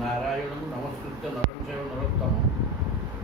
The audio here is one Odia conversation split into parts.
नारायणं नमस्कृत्य नरं चैव नरोत्तमं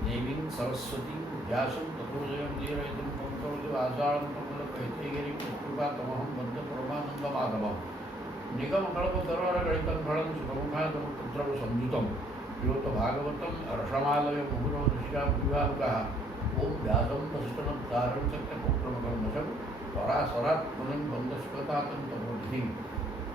देवीं सरस्वतीं व्यासं ततो जयं पंकवति आषाढं कमलकैतैगिरीं कृपातमहं वन्दे परमानन्दमाधवं निगमकल्पतरुगणितं फलं सुखमुखादमुद्रव संयुतं योत भागवतं रसमालय मुहुरो ऋषिका विभागः ओं व्यासं वसिष्ठनप्तारं सत्यपुत्रमकर्मशं पराशरात्मनं वन्दस्पतातन्तबुद्धिम्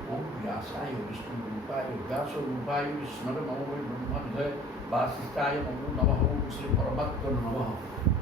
ओं व्यासाय विष्णुरूपाय व्यासरूपाय विष्णुर नमो वै ब्रह्मनिधये वासिष्ठाय नमो नमः ओं श्री परमात्मने नमः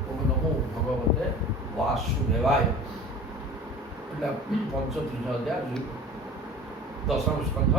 ओं नमो भगवते वासुदेवाय એટલે 35 અધ્યાય દસમ સ્કંધ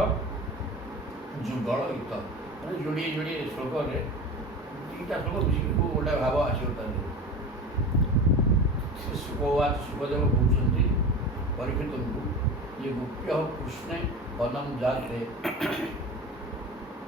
ଯୁଗଳ ଗୀତ ମାନେ ଯୋଡ଼ିଏ ଯୋଡ଼ିଏ ଶ୍ଳୋକରେ ଦୁଇଟା ଶ୍ଳୋକ ମିଶିକି ଗୋଟେ ଭାବ ଆସିବ ତା ସେ ସୁଖବାଦ ସୁଖଦେବ କହୁଛନ୍ତି ପରୀକ୍ଷିତଙ୍କୁ ये गुप्य कृष्णे वनम जाते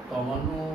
तमनु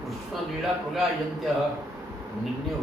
कृष्ण लीला प्रगायन्त्य निन्यो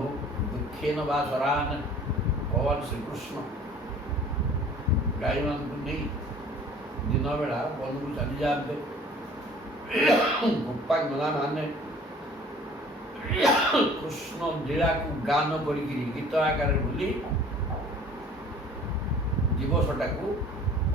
दुखेन वासरान भगवान श्री कृष्ण गाय मान को नहीं दिन बेला वन को चली जाते गोपांगना माने कृष्ण लीला को गान करी गीत आकार बोली दिवसटाକୁ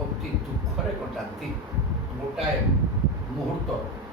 ଅତି ଦୁଃଖରେ କଟାନ୍ତି ଗୋଟାଏ ମୁହୂର୍ତ୍ତ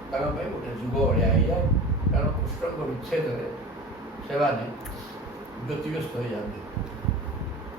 ତାଙ୍କ ପାଇଁ ଗୋଟେ ଯୁଗ ଭଳିଆ ହେଇଯାଏ କାରଣ କୃଷ୍ଣଙ୍କ ବିଚ୍ଛେଦରେ ସେମାନେ ବ୍ୟତିବ୍ୟସ୍ତ ହୋଇଯାଆନ୍ତି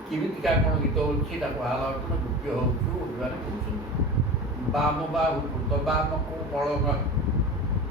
କେମିତିକା କ'ଣ ଗୀତ ହେଉଛି ତାକୁ ଆଲୋଚନା ଗୋପ୍ୟ ହେଉଛୁ ସେମାନେ କହୁଛନ୍ତି ବାମ ବାହୁ କୃତ ବାମକୁ କଳହ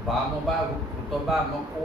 ବାମ ବାହୁ କୃତ ବାମକୁ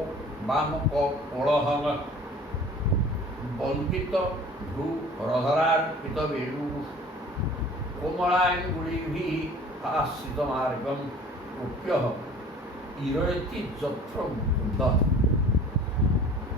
ବାମକ କଳହ ବଲ୍କିତ भ्रू रधरार्पित वेणु कोमलांगुलिभिः हासितमार्गं गोप्यः इरयति जत्र मुकुन्द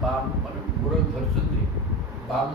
बाम माने मुर धरछन्ति बाम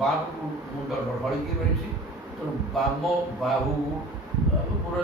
बाम मुंड ढळिकी रहिछि तेणु बाम बाहु मुर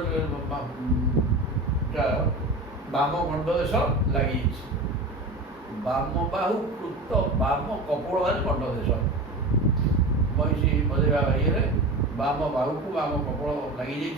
बाम गंड देश लागि बाम बाहु कृत बाम कपोल गंड देश महिषी बजेवा इे बाम बाहू को बाम कपड़ लगी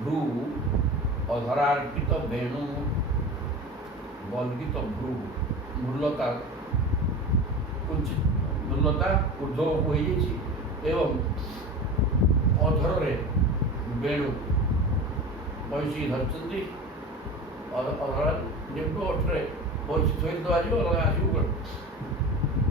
भ्रू अधरार्पित वेणु बल्कित भ्रू मृलता कुंचित मृलता ऊर्ध्व हो एवं अधर वेणु महिषी धरती अधर निम्न अठरे महिषी थोड़ी दे आसू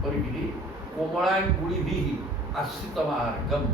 करी कोमलांगुलिभिः आश्रितमार्गम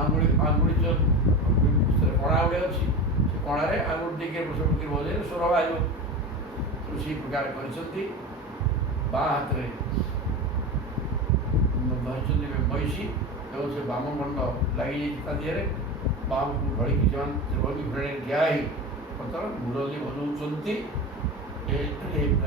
आंगुली आंगुली जो कणा गुड़े अच्छी से कणारे आंगुली देखिए प्रसवती बजे स्वर बाहर तो से प्रकार कर बाँ हाथ में महिषी एवं से बामखंड लगी दिए बाम को ढड़िकी त्रिभंगी फ्रेणे ठिया बर्तमान मुरली बजाऊँच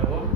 एवं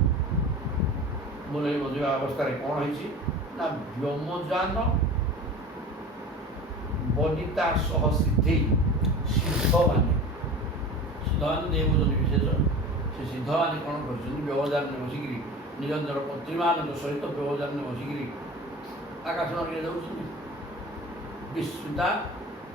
मुरली बजा अवस्था कौन है ना व्योमजान बनिता सह सिद्धि सिद्ध मान देवजन विशेष से सिद्ध मान कौन कर व्योमजान बसिक निज निजर पत्री मान सहित व्योमजान बसिक आकाश मार्गे जाऊँ विस्मिता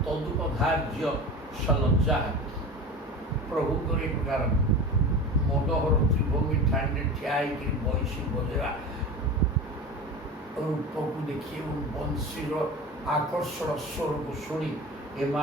तदुपधार्य सलज्जा प्रभुंर एक प्रकार मनोहर त्रिभंगी ठाणे ठिया बंशी बजेवा रूप को देखिए बंशीर आकर्षण स्वर को शुणी एम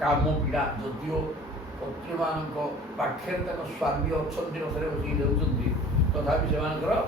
काम पीड़ा जदिओ पत्री मान पाखे स्वामी अच्छा रथरे बसिक जाऊँगी तथा से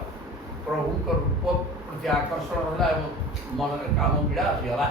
प्रभु रूप प्रति आकर्षण है मन में काम पीड़ा आसीगला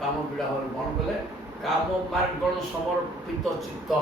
काम पीड़ा हो कौन कले काम मार्गण समर्पित चित्त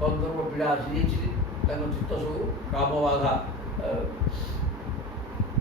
गंधर्व पीड़ा आसी चित्त सब काम बाधा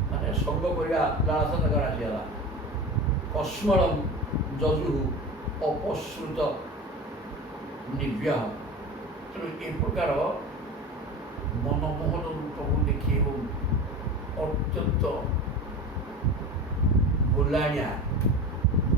माने संग करिया लालसा तक आसीगला कस्मलम जजु अपश्रुत निव्य तेणु ए प्रकार मनमोहन रूप को देखी अत्यंत भुलाणिया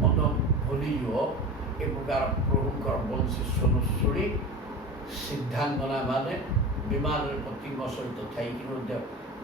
मन भूलीज ए प्रकार प्रभुंकर वंशी स्वन शुणी सिद्धांगना माने विमान पतिम सहित थी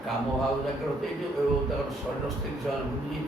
काम भाव जाकर शरीर स्थिति से भूली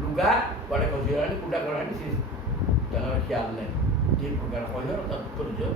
लुगा बड़े खसीगला कुटा कला ଖିଆଲ ନାହିଁ। ଏ ପ୍ରକାର କହିବାର ତାତ୍ପର୍ଯ୍ୟ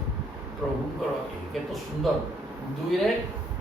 ପ୍ରଭୁଙ୍କର କେତେ ସୁନ୍ଦର। ଦୁଇରେ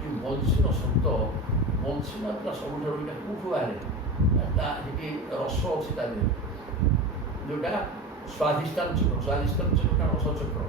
ଏ ବଂଶୀର ଶବ୍ଦ, ବଂଶୀ ମାତ୍ରା ସବୁଠାରୁ ଏଇଟା କେଉଁଠୁ ବାହାରେ? ତା ସେଠି ରସ ଅଛି ତା ଦେହରେ, ଯେଉଁଟା ସ୍ୱାଧିଷ୍ଠାନ ଚକ୍ର। ସ୍ୱାଧିଷ୍ଠାନ ଚକ୍ରଟା ରସଚକ୍ର।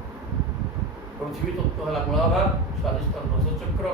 ପୃଥିବୀ ତତ୍ତ୍ୱ ହେଲା ମୂଳାଧାର, ସ୍ୱାଧିଷ୍ଠାନ ରସଚକ୍ର।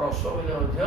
ରସ ବୋଇଲେ ମଧ୍ୟ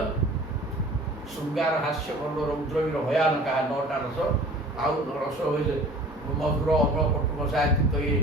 ଶୃଙ୍ଗାର, ହାସ୍ୟ, ଖଣ୍ଡ, ରୌଦ୍ରବୀର ଭୟାନକ 9ଟା ରସ। ଆଉ ରସ ବୋଇଲେ ମଧୁର, ଅମ୍ଳ, କଟୁକ, ସାହିତ୍ୟ, ଏ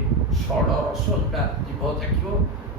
ଷଡ଼ ରସ ଯେଉଁଟା ଜିଭ ଚାଖିବ।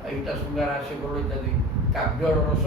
ଏଇଟା ଶୃଙ୍ଗାର, ହାସ୍ୟ, ଖଣ୍ଡ ଇତ୍ୟାଦି କାବ୍ୟର ରସ।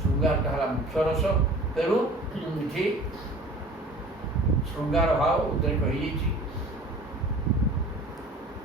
ଶୃଙ୍ଗାରଟା ହେଲା ମୁଖ୍ୟ ରସ। ତେଣୁ ଏଠି ଶୃଙ୍ଗାର ଭାବ ଉଦ୍ରେକ ହୋଇଯାଇଛି,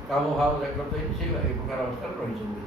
କାମ ଭାବ ଜାଗ୍ରତ ହେଇଛି, ସେ ଏ ପ୍ରକାର ଅବସ୍ଥାରେ ରହିଛନ୍ତି।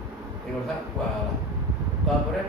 ଏ କଥା କୁହାଗଲା। ତାପରେ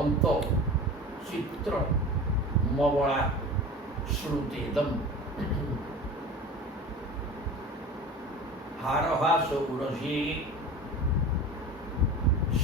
ଅନ୍ତ ଚିତ୍ର ମବଳା ଶ୍ରୁତେଦମ୍ ହାରହାସ ଉରସି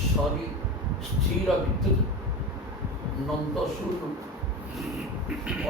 ସରି ସ୍ଥିର ବିଦ୍ୟୁତ୍ ନନ୍ଦସୂରୁ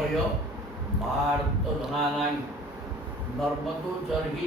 ଅୟ ମାର୍ତ ଜନାନାଇ ନର୍ମଦୋ ଚର୍ହି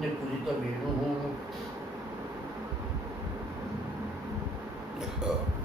ନିକୁଜିତ ବେଣୁ।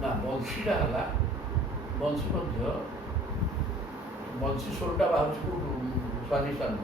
ନା ବଂଶୀଟା ହେଲା, ବଂଶୀ ମଧ୍ୟ ବଂଶୀ ସ୍ୱରଟା ବାହାରୁଛି କେଉଁଠୁ? ସ୍ୱାଧିଷ୍ଠାନ।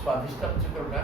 ସ୍ୱାଧିଷ୍ଠାନ ଚକ୍ରଟା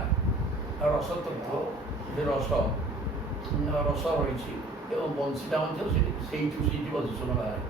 ରସତତ୍ତ୍ୱ, ସେ ରସ ରହିଛି ଏବଂ ବଂଶୀଟା ମଧ୍ୟ ସେଇଠୁ ବଂଶୀ ସ୍ୱର ବାହାରେ।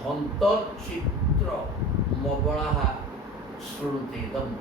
ହନ୍ତ ଚିତ୍ର ମବଳା ଶ୍ରୁତେଦମ୍।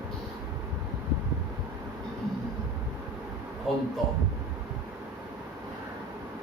ହନ୍ତ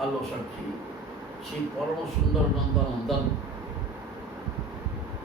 আলো সাক্ষী সেই পরম সুন্দর নন্দনন্দন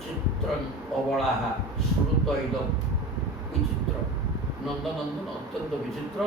চিত্রং অবলাহা শ্রুতৈল বিচিত্র। নন্দনন্দন অত্যন্ত বিচিত্র,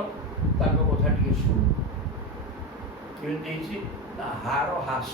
ତାଙ୍କ କଥା ଟିକେ ଶୁଣୁ। କେମିତି ହେଇଛି ନା ହାର ହାସ,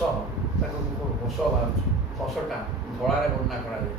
ତାଙ୍କ ହସ ବାହାରୁଛି। ହସଟା ଧଳାରେ ବର୍ଣ୍ଣନା କରାଯାଏ।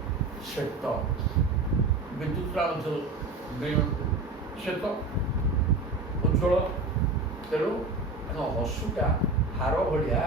ଶ୍ଵେତ ବିଦ୍ୟୁତଟା ମଧ୍ୟ ଶ୍ଵେତ ଉଜ୍ଜ୍ୱଳ। ତେଣୁ ତାଙ୍କ ହସୁଟା ହାର ଭଳିଆ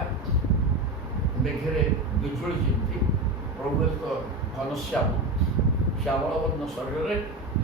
ମେଘରେ ବିଜୁଳି ଯେମିତି। ପ୍ରଭୁ ଏକ ଘନଶ୍ୟାମ ଶ୍ୟାମଳ ବର୍ଣ୍ଣ ଶରୀରରେ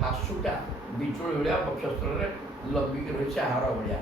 ହାସୁଟା ବିଜୁଳି ଭଳିଆ ବକ୍ଷସ୍ଥଳରେ ଲମ୍ବିକି ରହିଛି ହାର ଭଳିଆ।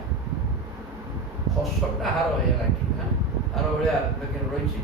ହସଟା ହାର ଭଳିଆ ଲାଗି ହାର ଭଳିଆ ମେଘରେ ରହିଛି।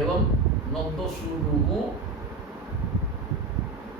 ଏବଂ ନନ୍ଦସୂନୁ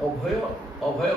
ଅଭୟ ଅଭୟ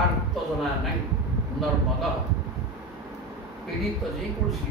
ଆର୍ତ ଜନା ନାହିଁ ନର୍ମଦ। ପୀଡ଼ିତ ଯେକୌଣସି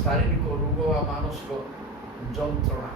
ଶାରୀରିକ ରୋଗ ବା ମାନସିକ ଯନ୍ତ୍ରଣା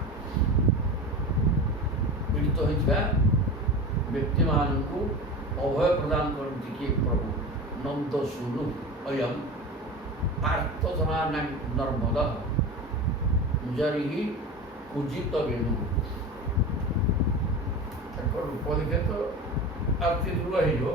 ପୀଡ଼ିତ ହୋଇଥିବା ବ୍ୟକ୍ତିମାନଙ୍କୁ ଅଭୟ ପ୍ରଦାନ କରନ୍ତି କିଏ? ପ୍ରଭୁ। ନନ୍ଦସୂନୁ ଅୟଂ ଆର୍ତ ଜନା ନାହିଁ ନର୍ମଦ ଜରିହି କୁଜିତ ବେଣୁ। ତାଙ୍କ ରୂପ ଦେଖେ ତ ଆରତି ଦୂର ହେଇଯିବ।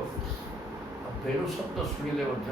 ବେଣୁ ଶବ୍ଦ ଶୁଣିଲେ ମଧ୍ୟ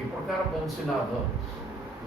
ଏ ପ୍ରକାର ବଂଶୀନାଦ,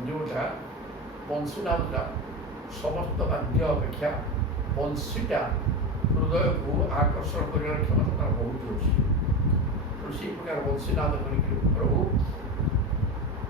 ଯେଉଁଟା ବଂଶୀନାଦଟା ସମସ୍ତ ବାଦ୍ୟ ଅପେକ୍ଷା ବଂଶୀଟା ହୃଦୟକୁ ଆକର୍ଷଣ କରିବାର କ୍ଷମତା ତାର ବହୁତ ଅଛି। ତେଣୁ ସେହି ପ୍ରକାର ବଂଶୀନାଦ କରିକି ପ୍ରଭୁ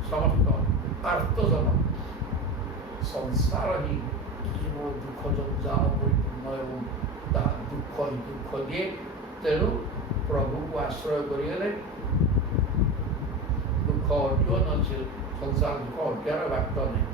ସମସ୍ତ ଆର୍ତ୍ତଜନ, ସଂସାର ହିଁ କେବଳ ଦୁଃଖ ଜଞ୍ଜାଳ ପରିପୂର୍ଣ୍ଣ ଏବଂ ତାହା ଦୁଃଖ ହିଁ ଦୁଃଖ ଦିଏ। ତେଣୁ ପ୍ରଭୁକୁ ଆଶ୍ରୟ କରିଗଲେ ଦୁଃଖ ଅଟିବ, ନହେଲେ ସେ ସଂସାର ଦୁଃଖ ଅଟିବାର ବାଟ ନାହିଁ।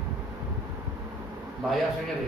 ମାୟା ସାଙ୍ଗରେ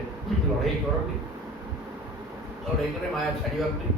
ଲଢ଼େଇ କରନ୍ତି, ଲଢ଼େଇ କଲେ ମାୟା ଛାଡ଼ିବାକୁ ନାହିଁ।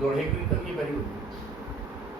ଲଢ଼େଇ କରି ତ ହେଇପାରିବନି।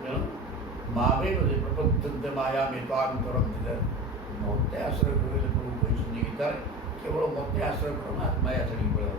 ତେଣୁ ମାବେ ବୋଧେ ପ୍ରପଦ୍ୟନ୍ତେ ମାୟା ମେ ତ୍ୱାନ୍ତରନ୍ତି। ମୋତେ ଆଶ୍ରୟ କରିଲେ ପ୍ରଭୁ କହିଛନ୍ତି ଗୀତାରେ, କେବଳ ମୋତେ ଆଶ୍ରୟ କର ନା ମାୟା ଛାଡ଼ିକି ପଳେଇବ।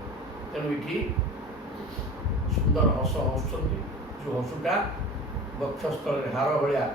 ତେଣୁ ଏଠି ସୁନ୍ଦର ହସ ହସୁଛନ୍ତି। ଯେଉଁ ହସୁଟା ବକ୍ଷସ୍ଥଳରେ ହାର ଭଳିଆ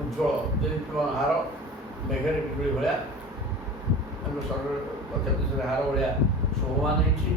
ଉଜ୍ଜ୍ୱଳ ଦେଦୀପ୍ୟମାନ ହାର, ମେଘରେ ବିଜୁଳି ଭଳିଆ ତାଙ୍କ ଶରୀର ବକ୍ଷଦେଶରେ ହାର ଭଳିଆ ଶୋଭମାନ ହେଇଛି।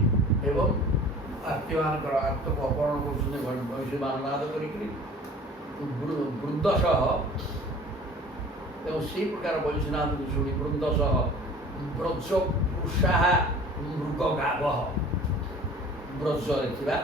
ଏବଂ ଆର୍ତ୍ତୀମାନଙ୍କର ଆର୍ତ୍ତକୁ ଅପହରଣ କରୁଛନ୍ତି ବଂଶୀମାନ ନାଦ କରିକିରି ବୃନ୍ଦ ସହ। ଏବଂ ସେହି ପ୍ରକାର ବଂଶୀନାଦକୁ ଶୁଣି ବୃନ୍ଦ ସହ ବ୍ରଜ ପୃଷାହା ମୃଗ ଗାବ। ବ୍ରଜରେ ଥିବା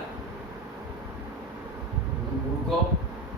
ମୃଗ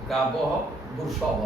ଗାବ ବୃଷଭ,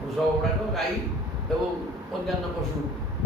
ବୃଷଭ ଗୁଡ଼ାକ ଗାଈ ଏବଂ ଅନ୍ୟାନ୍ୟ ପଶୁ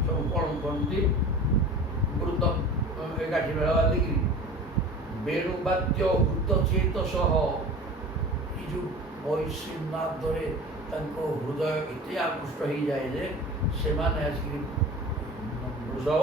ସବୁ କ'ଣ କରନ୍ତି? ବୃନ୍ଦ ଏକାଠି ମେଳ ବାନ୍ଧିକିରି ବେଣୁବାଦ୍ୟ ହୃତ ଚେତ ସହ ଯେଉଁ ବୈଶ୍ୱନାଥରେ ତାଙ୍କ ହୃଦୟ ଏତେ ଆକୃଷ୍ଟ ହେଇଯାଏ ଯେ ସେମାନେ ଆସିକି ବୃଷଭ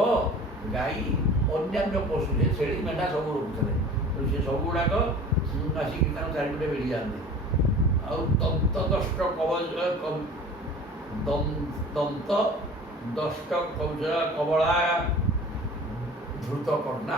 ଗାଈ ଅନ୍ୟାନ୍ୟ ପଶୁ ଯେ ଛେଳି ମେଣ୍ଢା ସବୁ ରଖୁଥିଲେ ତେଣୁ ସେ ସବୁଗୁଡ଼ାକ ଆସିକି ତାଙ୍କ ଚାରିପଟେ ବେଢ଼ି ଯାଆନ୍ତି। ଆଉ ଦନ୍ତ ଦଷ୍ଟ କବଳା ଧୃତ କର୍ଣ୍ଣା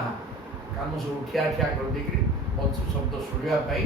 କାନ ସବୁ ଠିଆ ଠିଆ କରିଦେଇକିରି ପଞ୍ଚୁ ଶବ୍ଦ ଶୁଣିବା ପାଇଁ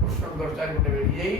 କୃଷ୍ଣଙ୍କର ଚାରିପଟେ ବେଢ଼ି ଯାଇ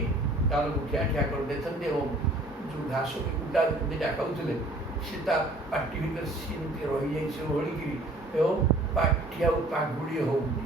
କାନକୁ ଠିଆ ଠିଆ କରିଦେଇଥାନ୍ତି ଏବଂ ଯେଉଁ ଘାସ ବି କୁଟା ଦିଟା ଖାଉଥିଲେ ସେ ତା ପାଟି ଭିତରେ ସେମିତି ରହିଯାଇଛି ଓହଳିକିରି ଏବଂ ପାଟି ଆଉ ପାଗୁଳି ହେଉନି,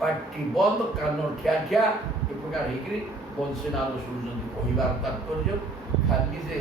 ପାଟି ବନ୍ଦ କାନ ଠିଆ ଠିଆ ଏ ପ୍ରକାର ହେଇକିରି ବଂଶୀନାଦ ଶୁଣୁଛନ୍ତି। କହିବାର ତାତ୍ପର୍ଯ୍ୟ ଖାଲି ସେ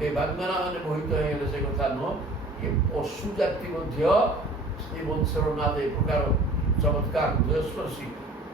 ଦେବାଙ୍ଗନା ମାନେ ମୋହିତ ହେଇଗଲେ ସେ କଥା ନୁହଁ, ଏ ପଶୁ ଜାତି ମଧ୍ୟ ଏ ବଂଶର ନାଦ ଏ ପ୍ରକାର ଚମତ୍କାର ହୃଦୟସ୍ପର୍ଶୀ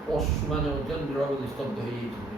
ପଶୁମାନେ ମଧ୍ୟ ନିରବ ନିସ୍ତବ୍ଧ ହେଇଯାଇଛନ୍ତି।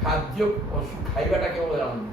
ଖାଦ୍ୟ ପଶୁ ଖାଇବାଟା କେବଳ ଜାଣନ୍ତି,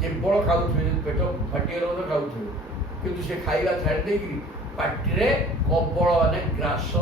କେବଳ ଖାଉଥିବେ, ପେଟ ଫାଟିଗଲେ ମଧ୍ୟ ଖାଉଥିବେ, କିନ୍ତୁ ସେ ଖାଇବା ଛାଡ଼ି ଦେଇକିରି ପାଟିରେ କବଳ ମାନେ ଗ୍ରାସ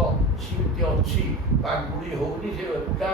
ସେମିତି ଅଛି, ପାଗୁଳି ହେଉନି, ସେ ଏକା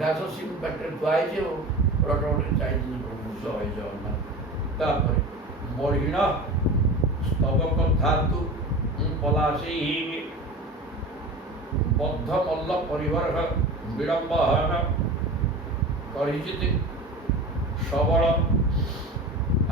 ଘାସ ସେମିତି ପାଟିରେ ଧୁଆ ହେଇଛି ଏବଂ ରଟରେ ଚାହିଁଛନ୍ତି ପ୍ରଭୁ ଜୟ ଜଗନ୍ନାଥ। ତାପରେ ମଳିଣ ସ୍ତବକ ଧାତୁ ପଲାଶୀ ବଦ୍ଧ ମଲ୍ଲ ପରିବାର ବିଳମ୍ବ କରିଚିତ ସବଳ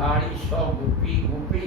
ଆଣିଷ ଗୋପୀ ଗୋପୀ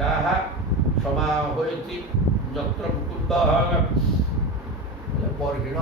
ଗାହା ସମାହୋତି ଯତ୍ର ମୁକୁନ୍ଦ ପରିହୀନ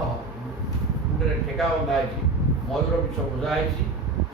ମୁଣ୍ଡରେ ଠେକା ବନ୍ଧା ହେଇଛି, ମୟୂର ବିଷ ଭୁଜା ହେଇଛି,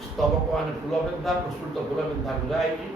ସ୍ତବକ ମାନେ ଫୁଲ ବେନ୍ଧା ପ୍ରସ୍ତୁତ ଫୁଲ ବେନ୍ଧା ଭୁଜା ହେଇଛି,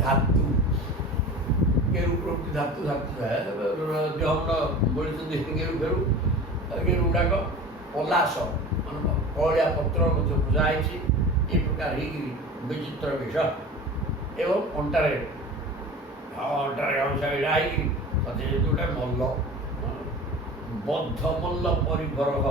ଧାତୁ ଗେରୁ ପ୍ରଭୃତି ଧାତୁ ଧାତୁ ଦେହମନ ବୋଳିଛନ୍ତି ଗେରୁ ଫେରୁ ଗେରୁ ଗୁଡ଼ାକ ପଲାଶ ମାନେ କଳିଆ ପତ୍ର ମଧ୍ୟ ପୂଜା ହେଇଛି। ଏ ପ୍ରକାର ହେଇକିରି ବିଚିତ୍ର ବିଷ ଏବଂ ଅଣ୍ଟାରେ ଗାମୁଛା ଭିଡ଼ା ହେଇକିରି ସତେ ଯେଉଁଟା ମଲ୍ଲ ବଦ୍ଧ ମଲ୍ଲ ପରିବରହ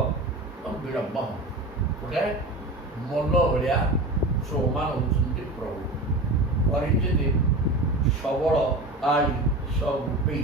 ବିଳମ୍ବ ଗୋଟେ ମଲ୍ଲ ଭଳିଆ ସୋମାନ ହେଉଛନ୍ତି ପ୍ରଭୁ। କରିଛନ୍ତି ସବଳ ଆଳି ସବୁ ପେଇ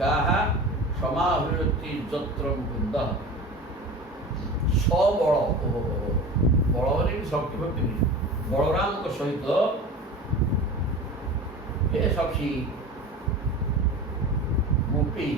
ଗାହା ସମାହୃତି ଯତ୍ର ମୁକୁନ୍ଦ ସବଳ ବଳ ମାନେ ଶକ୍ତି ଭକ୍ତି ନାହିଁ, ବଳରାମଙ୍କ ସହିତ ହେ ସଖୀ ଗୋପୀ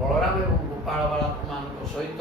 ବଳରାମ ଏବଂ ଗୋପାଳ ବାଳକମାନଙ୍କ ସହିତ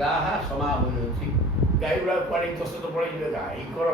ଗାହା ସମାହୃତି ଗାଈ ଗୁଡ଼ାକ କୁଆଡ଼େ ତୋ ସହିତ ପଳେଇଯିବେ, ଗାଈଙ୍କର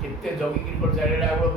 କେତେ ଜଗିକିରି କରି ଚାରିଆଡ଼େ ଆଗୁଆ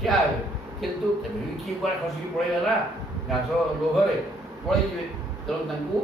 ଠିଆ ହେବେ କିନ୍ତୁ ତେବେ ବି କିଏ କୁଆଡ଼େ ଖସିକି ପଳେଇବେ ନା ଘାସ ଲୋଭରେ ପଳେଇଯିବେ। ତେଣୁ ତାଙ୍କୁ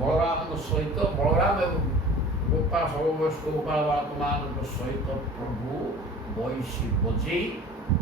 ବଳରାମଙ୍କ ସହିତ ବଳରାମ ଏବଂ ଗୋପାଳ ସର୍ବବୟସ୍କ ଗୋପାଳ ବାଳକମାନଙ୍କ ସହିତ ପ୍ରଭୁ ବଇଁଶୀ ବଜେଇ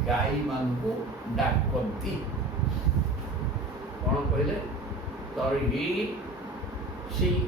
ଗାଈମାନଙ୍କୁ ଡାକନ୍ତି। କ'ଣ କହିଲେ? ତରିହି ସେଇ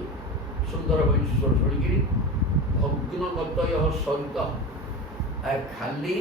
ସୁନ୍ଦର ବଇଁଶୀ ସ୍ୱର ଶୁଣିକିରି ଭଗ୍ନଗତ ସରିତ ଖାଲି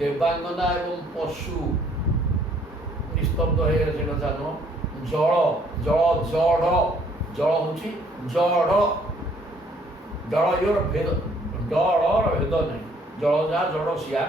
ଦେବାଙ୍ଗନା ଏବଂ ପଶୁ ନିସ୍ତବ୍ଧ ହେଇଗଲେ ସେ କଥା ନୁହଁ, ଜଳ ହେଉଛି ଜଳ ଭେଦ, ଜଳର ଭେଦ ନାହିଁ, ଜଳ ଯାହା ଜଡ଼ ସିଆ,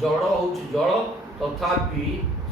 ଜଳ ହେଉଛି ଜଳ ତଥାପି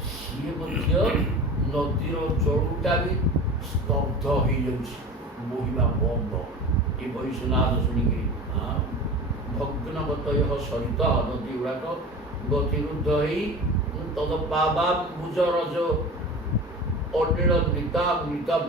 ସିଏ ମଧ୍ୟ ନଦୀର ଜଳଟା ବି ସ୍ତବ୍ଧ ହେଇଯାଉଛି, ବୋହିବା ବନ୍ଦ ଏ ବୈଶ୍ୱନାଥ ଶୁଣିକିରି। ଭଗ୍ନଗତ ସରିତ ନଦୀ ଗୁଡ଼ାକ ଗତିରୁଦ୍ଧ ହେଇ ତଦପାବାମ୍ବୁଜ ରଜ ଅନିଳ ନିତମ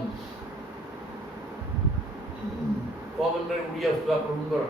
ପବନରେ ଉଡ଼ି ଆସୁଥିବା ପ୍ରଭୁଙ୍କର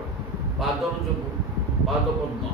ପାଦର ଯୋଗୁଁ ପାଦ ପଦ୍ମ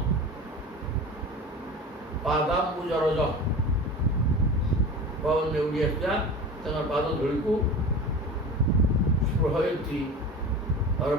ପାଦାମ୍ବୁଜ ରଜ ପବନରେ ଉଡ଼ି ଆସୁଥିବା ତାଙ୍କର ପାଦ ଧୂଳିକୁ ସ୍ପୃହୟତି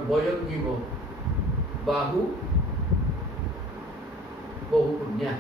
ବୟଙ୍ଗିବ ବାହୁ ବହୁ ପୁଣ୍ୟା।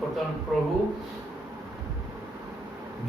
ବର୍ତ୍ତମାନ ପ୍ରଭୁ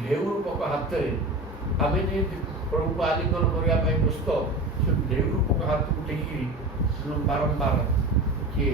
ଢେଉ ରୂପକ ହାତରେ ଆମେ ଯେମିତି ପ୍ରଭୁଙ୍କୁ ଆଲିଙ୍ଗନ କରିବା ପାଇଁ ପ୍ରସ୍ତୁତ, ସେ ଢେଉ ରୂପକ ହାତକୁ ଟେକିକିରି ବାରମ୍ବାର କିଏ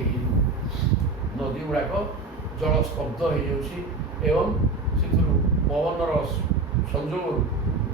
ନଦୀ ଗୁଡ଼ାକ ଜଳ ସ୍ତବ୍ଧ ହେଇଯାଉଛି ଏବଂ ସେଥିରୁ ପବନର ସଂଯୋଗରୁ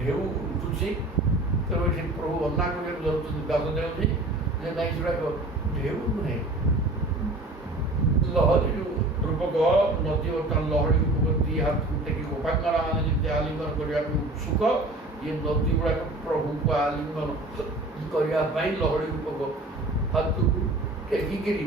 ଢେଉ ଉଠୁଛି ତେଣୁ ସେ ପ୍ରଭୁ ବର୍ଣ୍ଣନା କରିବାକୁ ଯାଉଛନ୍ତି ବ୍ୟାସଦେବଜୀ ଯେ ନାଇଁ ସେଗୁଡ଼ାକ ଢେଉ ନୁହେଁ, ଲହରୀ ରୂପକ ନଦୀ ବର୍ତ୍ତମାନ ଲହରୀ ରୂପକ ଦି ହାତକୁ ଟେକି ଗୋପାଙ୍ଗନା ମାନେ ଯେମିତି ଆଲିଙ୍ଗନ କରିବାକୁ ଉତ୍ସୁକ, ଇଏ ନଦୀ ଗୁଡ଼ାକ ପ୍ରଭୁଙ୍କୁ ଆଲିଙ୍ଗନ କରିବା ପାଇଁ ଲହରୀ ରୂପକ ହାତକୁ ଟେକିକିରି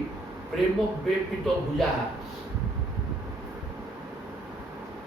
ପ୍ରେମ ବେପିତ ଭୁଜା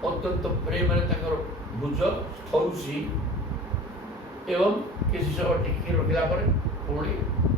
ଅତ୍ୟନ୍ତ ପ୍ରେମରେ ତାଙ୍କର ଭୁଜ ସ୍ଥରୁଛି ଏବଂ କିଛି ସମୟ ଟିକି ରଖିଲା ପରେ ପୁଣି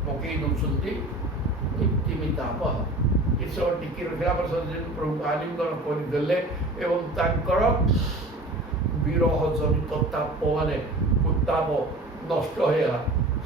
ପକେଇ ଦେଉଛନ୍ତି ତିମିତାପ। କିଛି ସମୟ ଟିକି ରଖିଲା ପରେ ଯେମିତି ପ୍ରଭୁଙ୍କୁ ଆଲିଙ୍ଗନ କରିଦେଲେ ଏବଂ ତାଙ୍କର ବିରହ ଜନିତ ତାପ ମାନେ ଉତ୍ତାପ ନଷ୍ଟ ହେଇଗଲା,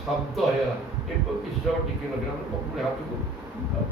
ଶାନ୍ତ ହେଇଗଲା। ଏପରି କିଛି ସମୟ ଟିକି ରଖିଲା ପରେ ପୁଣି ହାତକୁ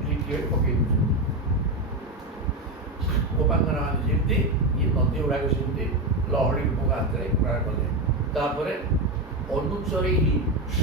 ଟିକେ ପକେଇ ଦେଉଛନ୍ତି। ଗୋପାଙ୍ଗନା ମାନେ ଯେମିତି ଇଏ ନଦୀ ଗୁଡ଼ାକ ସେମିତି ଲହଡ଼ି ରୂପକ ହାତରେ ଗୁଡ଼ାକ କଲେ। ତାପରେ ଅନୁଚରୀ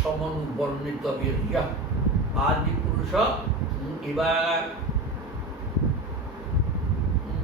ସମନୁବର୍ଣ୍ଣିତ ବୀର୍ଯ୍ୟ ଆଦି ପୁରୁଷ ଇବା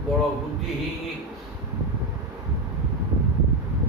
ବଳଭୂତି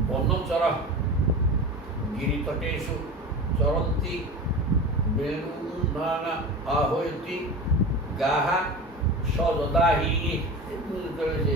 ବନଚର ଗିରିତଟେଷୁ ଚରନ୍ତି ବେଣୁନାନା ଆହୋୟତି ଗାହା ସଦଦାହି। ଯେତେବେଳେ ସେ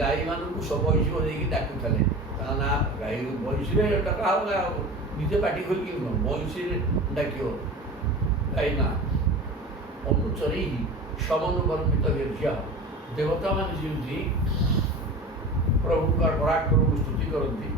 ଗାଈମାନଙ୍କୁ ବଇଁଶୀ ବଜେଇକି ଡାକୁଥିଲେ, ତା ନା ଗାଈ ବଇଁଶୀରେ ଡକା ହବ, ନିଜେ ପାଟି ଖୋଲିକି ବଇଁଶୀରେ ଡାକିବ ଗାଈ ନା। ଅନୁଚରୀ ସମନୁବର୍ଣ୍ଣିତ ବୀର୍ଯ୍ୟ ଦେବତାମାନେ ଯେମିତି ପ୍ରଭୁଙ୍କର ପରାକ୍ରମକୁ ସ୍ତୁତି କରନ୍ତି,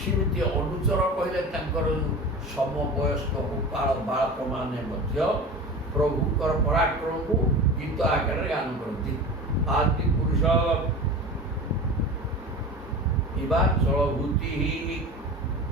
ସେମିତି ଅନୁଚର କହିଲେ ତାଙ୍କର ସମବୟସ୍କ ଗୋପାଳ ବାଳକମାନେ ମଧ୍ୟ ପ୍ରଭୁଙ୍କର ପରାକ୍ରମକୁ ଗୀତ ଆକାରରେ ଗାନ କରନ୍ତି। ଆଦି ପୁରୁଷ ଇବା ଚଳଭୂତି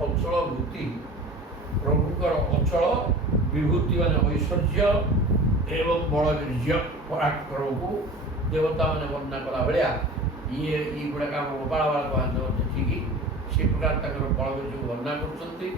ଅଚଳ ଭୂତି ପ୍ରଭୁଙ୍କର ଅଚଳ ବିଭୂତି ମାନେ ଐଶ୍ୱର୍ଯ୍ୟ ଏବଂ ବଳବୀର୍ଯ୍ୟ ପରାକ୍ରମକୁ ଦେବତାମାନେ ବର୍ଣ୍ଣନା କଲା ଭଳିଆ ଏଇଗୁଡ଼ାକ ଆମ ଗୋପାଳ ବାଳକ ଦେଖିକି ସେ ପ୍ରକାର ତାଙ୍କର ବଳବୀର୍ଯ୍ୟକୁ ବର୍ଣ୍ଣନା କରୁଛନ୍ତି।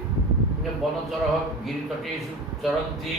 ବନଚର ଗିରିତଟେଷୁ ଚରନ୍ତି,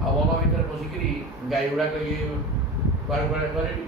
ଆଉ ବନ ଭିତରେ ବସିକିରି ଗାଈ ଗୁଡ଼ାକ ଇଏ କୁଆଡ଼େ କୁଆଡ଼େ କରେନି।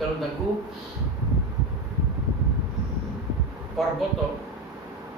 ତେଣୁ ତାଙ୍କୁ ପର୍ବତ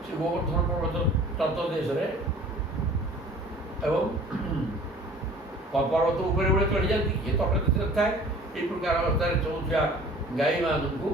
ସେ ଗୋବର୍ଦ୍ଧନ ପର୍ବତ ତତ ଦେଶରେ ଏବଂ ପର୍ବତ ଉପରେ ଉପରେ ଚଢ଼ିଯାନ୍ତି, କିଏ ତଟ ଦେଶରେ ଥାଏ। ଏହି ପ୍ରକାର ଅବସ୍ଥାରେ ଚଳୁଥିବା ଗାଈମାନଙ୍କୁ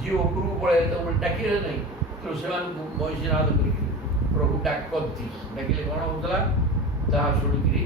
ଯିଏ ଉପରକୁ ପଳାଇ ତାକୁ ଡାକିଲେ ନାହିଁ, ତେଣୁ ସେମାନଙ୍କୁ ମଇଁଷି ନାଦ କରିକି ପ୍ରଭୁ ଡାକନ୍ତି। ଡାକିଲେ କ'ଣ ହେଉଥିଲା, ତାହା ଶୁଣିକିରି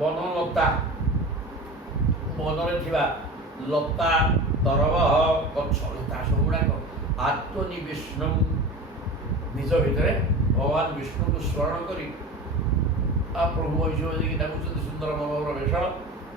ବନଲତା ମନରେ ଥିବା ଲତା ତରବହ ଗଛ ଲତା ସବୁଗୁଡ଼ାକ ଆତ୍ମନିବିଷ୍ଣୁ ନିଜ ଭିତରେ ଭଗବାନ ବିଷ୍ଣୁଙ୍କୁ ସ୍ମରଣ କରି ପ୍ରଭୁ ମହିଷ ବଜେଇକି ଡାକୁଛନ୍ତି। ସୁନ୍ଦର ମନୋହର ବେଶ,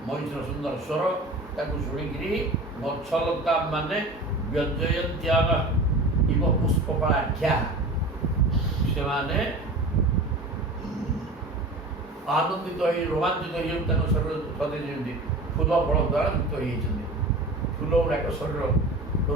ମହିଷର ସୁନ୍ଦର ସ୍ୱର, ତାକୁ ଶୁଣିକିରି ଗଛଲତା ମାନେ ବ୍ୟଞ୍ଜୟନ୍ତ୍ୟାନ ଇବ ପୁଷ୍ପକଳାଢ୍ୟା, ସେମାନେ ଆନନ୍ଦିତ ହୋଇ ରୋମାଞ୍ଚିତ ହୋଇଛନ୍ତି। ତାଙ୍କ ଶରୀର ସତେଜ ଯେମିତି ଫୁଲ ଫଳ ଦ୍ୱାରା ଯୁକ୍ତ ହୋଇଯାଇଛନ୍ତି। ଫୁଲ ଗୁଡ଼ାକ ଶରୀର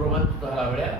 ରୋମାଞ୍ଚିତ ହେଲା ଭଳିଆ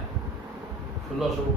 ଫୁଲ ସବୁ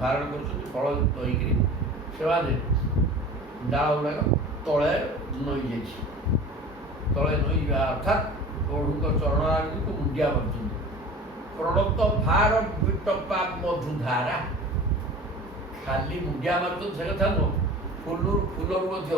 ଧାରଣ କରୁଛନ୍ତି, ଫଳ ଯୁକ୍ତ ହୋଇକରି ସେମାନେ ଡାଳ ଗୁଡ଼ାକ ତଳେ ନଇଯାଇଛି। ତଳେ ନଇଯିବା ଅର୍ଥାତ୍ ପ୍ରଭୁଙ୍କ ଚରଣାରବିନ୍ଦକୁ ମୁଣ୍ଡିଆ ମାରୁଛନ୍ତି। ପ୍ରଣତ ଭାର ବିଟପା ମଧୁଧାରା, ଖାଲି ମୁଣ୍ଡିଆ ମାରୁଛନ୍ତି ସେ କଥା ନୁହଁ, ଫୁଲରୁ ମଧ୍ୟ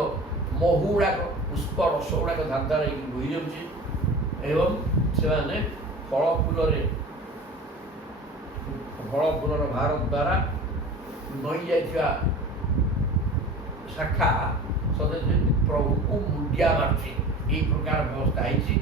ମହୁ ଗୁଡ଼ାକ ପୁଷ୍ପ ରସ ଗୁଡ଼ାକ ଧାର ଧାର ହେଇକି ବୋହିଯାଉଛି ଏବଂ ସେମାନେ ଫଳ ଫୁଲର ଭାର ଦ୍ୱାରା ନଇ ଯାଇଥିବା ଶାଖା ସଦସ୍ୟ ପ୍ରଭୁଙ୍କୁ ମୁଣ୍ଡିଆ ମାରୁଛି। ଏହି ପ୍ରକାର ବ୍ୟବସ୍ଥା ହେଇଛି।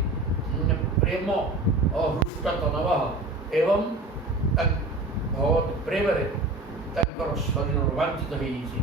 ପ୍ରେମ ଅହୃଷ୍ଟ ତନବ ଏବଂ ଭଗବତ ପ୍ରେମରେ ତାଙ୍କର ଶରୀର ରୋମାଞ୍ଚିତ ହେଇଯାଇଛି।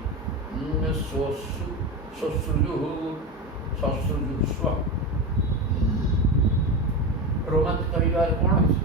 ରୋମାଞ୍ଚିତ ହେଇଯିବାରେ କ'ଣ ହେଇଛି,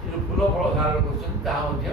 ସେ ଯେଉଁ ଫୁଲ ଫଳ ଧାରଣ କରୁଛନ୍ତି ତାହା ମଧ୍ୟ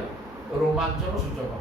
ରୋମାଞ୍ଚନ ସୂଚକ।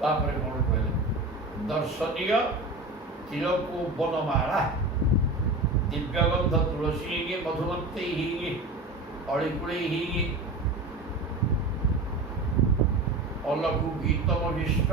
ତାପରେ କ'ଣ କହିଲେ, ଦର୍ଶନୀୟ ତିଳକୁ ବନମାଳା ଦିବ୍ୟଗନ୍ଧ ତୁଳସୀ ମଧୁମନ୍ତୀ ଅଳିକୁଳେଇ ଅଲଘୁ ଗୀତମିଷ୍ଟ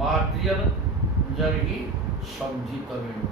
ମାଟ୍ରିୟନ ଜରିକି ସଞ୍ଜିତ ବେଣୁ।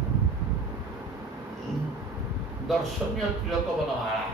ଦର୍ଶନୀୟ ତିଳକ ବନମାଳା,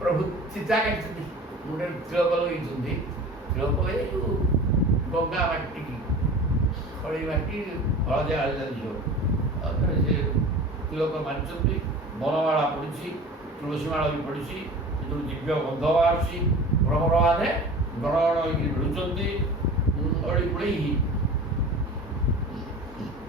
ପ୍ରଭୁ ଚିତା କାଟିଛନ୍ତି, ମୁଣ୍ଡରେ ତିଳକ ଲଗେଇଛନ୍ତି। ତିଳକ ଏ ଯେଉଁ ଗଙ୍ଗା ମାଟିକି ଖଳି ମାଟି ହଳଦିଆ ହଳଦିଆ ଝିଅ ସେ ତିଳକ ମାରିଛନ୍ତି, ବନମାଳା ପଡ଼ିଛି, ତୁଳସୀ ମାଳ ବି ପଡ଼ିଛି, ସେଥିରୁ ଦିବ୍ୟ ଗନ୍ଧ ବାହାରୁଛି। ଭ୍ରମରମାନେ ଗଣ ଗଣ ହୋଇକି ଭିଡ଼ୁଛନ୍ତି। ଅଳି ପୋଳେଇ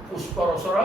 ପୁଷ୍ପରସର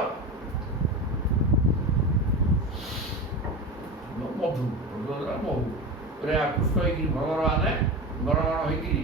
ମଧୁ ମହୁରେ ଆକୃଷ୍ଟ ହୋଇକିରି ଭ୍ରମରମାନେ ଗଣ ଗଣ ହୋଇକିରି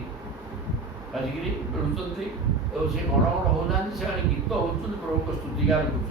ଆସିକିରି ଭିଡ଼ୁଛନ୍ତି। ଏବଂ ସେ ଗଣ ଗଣ ହେଉନାହାନ୍ତି, ସେମାନେ ଗୀତ ହେଉଛନ୍ତି, ପ୍ରଭୁଙ୍କ ସ୍ତୁତିଗାନ କରୁଛନ୍ତି।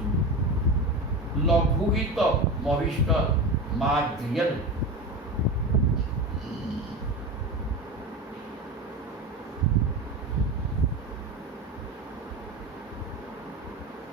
ଲଘୁ ଗୀତ ମହିଷ୍ଟ ମାଦ୍ରିୟନ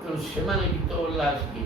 ତେଣୁ ସେମାନେ ଗୀତ ବୋଲିଲା ଆସିକି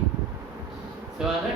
ସେମାନେ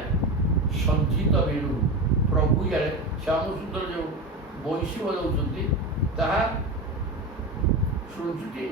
ସଞ୍ଚିତ ବେଣୁ ପ୍ରଭୁ ଇଆଡ଼େ ଶ୍ୟାମ ସୁନ୍ଦର ଯେଉଁ ବଂଶୀ ବଜାଉଛନ୍ତି ତାହା ଶୁଣୁଛୁଟି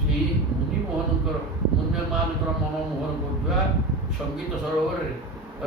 ସେଇ ମୁନିମାନଙ୍କର ମନମୋହନ କରୁଥିବା ସଙ୍ଗୀତ ସରୋବରରେ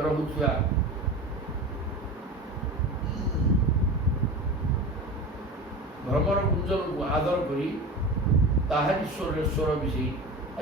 ରହୁଥିବା ଭ୍ରମର ଗୁଞ୍ଜନକୁ ଆଦର କରି ତାହାରି ସ୍ୱର ମିଶେଇ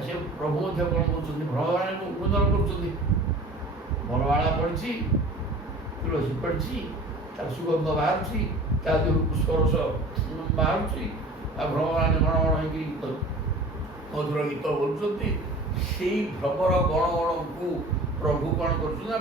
ସେ ପ୍ରଭୁ ମଧ୍ୟ କ'ଣ କରୁଛନ୍ତି, ଭ୍ରମରାଣୀକୁ ଗୁଞ୍ଜନ କରୁଛନ୍ତି। ବନମାଳା ପଡ଼ିଛି, ତୁଳସୀ ପଡ଼ିଛି, ତାର ସୁଗନ୍ଧ ବାହାରୁଛି, ତା ଦେହରୁ ପୁଷ୍ପରସ ବାହାରୁଛି, ଆଉ ଭ୍ରମରାଣୀ ଗଣ ଗଣ ହେଇକି ମଧୁର ଗୀତ ବୋଲୁଛନ୍ତି। ସେଇ ଭ୍ରମର ଗଣଗଣକୁ ପ୍ରଭୁ କ'ଣ କରୁଛନ୍ତି ନା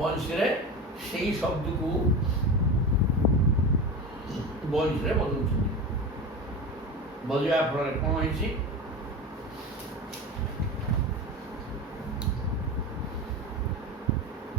ବଂଶୀରେ ସେଇ ଶବ୍ଦକୁ ବଂଶୀରେ ବଦଳୁଛନ୍ତି। ବଦଳିବା ଫଳରେ କ'ଣ ହେଇଛି,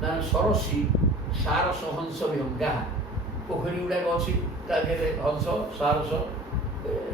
ନା ସରସୀ ସାରସ ହଂସ ବିହଙ୍ଗା ପୋଖରୀ ଗୁଡ଼ାକ ଅଛି, ତା ଦେହରେ ହଂସ ସାରସ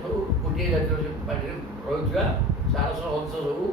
ସବୁ ଗୋଟିଏ ଜାତୀୟ ସେ ପାଟିରେ ରହିଥିବା ସାରସ ହଂସ ସବୁ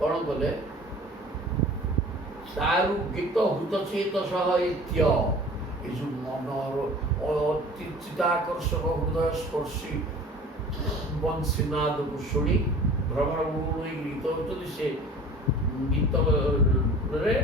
କ'ଣ କଲେ, ସାରୁ ଗୀତ ହୃତଚେତ ସହ ଏତ୍ୟ ଏ ଯେଉଁ ମନର ଚିତ୍ତାକର୍ଷକ ହୃଦୟ ସ୍ପର୍ଶୀ ବଂଶୀନାଦକୁ ଶୁଣି ଭ୍ରମର ଗୁଣୁଗୁଣୁ ଗୀତ ହେଉଛନ୍ତି। ସେ ଗୀତରେ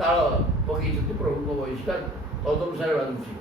ତାଳ ପକେଇଛନ୍ତି, ପ୍ରଭୁଙ୍କ ବୟସଟା ତଦନୁସାରେ ବାଜୁଛି।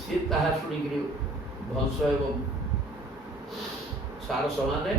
ସେ ତାହା ଶୁଣିକିରି ହଂସ ଏବଂ ସାରସମାନେ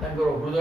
ତାଙ୍କର ହୃଦୟ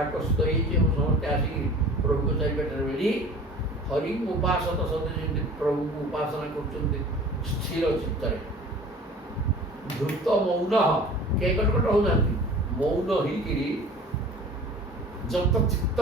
ଆକର୍ଷିତ ହେଇଛି ଏବଂ ସମସ୍ତେ ଆସିକି ପ୍ରଭୁଙ୍କ ଚାରିପାଟରେ ବେଢ଼ି ହରି ଉପାସତ ସତେ ଯେମିତି ପ୍ରଭୁଙ୍କୁ ଉପାସନା କରୁଛନ୍ତି ସ୍ଥିର ଚିତ୍ତରେ। ଧୃତ ମୌନ କେହି କଟକଟ ହେଉନାହାନ୍ତି, ମୌନ ହେଇକିରି ଯତ ଚିତ୍ତ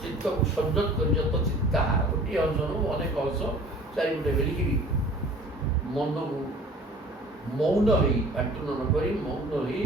ଚିତ୍ତକୁ ସଂଯତ କରି ଯତ ଚିତ୍ତା ଗୋଟିଏ ଅଂଶରୁ ଅନେକ ଅଂଶ ଚାରିପଟେ ବେଳିକିରି ମନକୁ ମୌନ ହେଇ ପାଟନ ନ କରି ମୌନ ହେଇ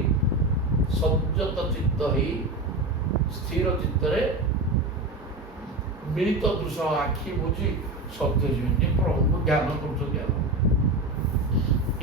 ସଂଯତ ଚିତ୍ତ ହେଇ ସ୍ଥିର ଚିତ୍ତରେ ମିଳିତ ଦୃଶ୍ୟ ଆଖି ବୁଝି ଶବ୍ଦ ଯେମିତି ପ୍ରଭୁଙ୍କୁ ଧ୍ୟାନ କରୁଛନ୍ତି। ଆଉ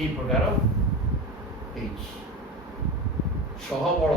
এই প্রকার ହେଇଛି। ସହବଳ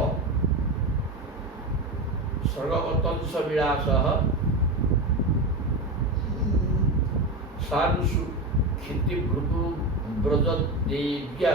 ସ୍ୱର୍ଗବତଂଶ ବିଳାସ ସାରୁଷୁ କ୍ଷିତିଭୃତୁ ବ୍ରଜ ଦେବ୍ୟା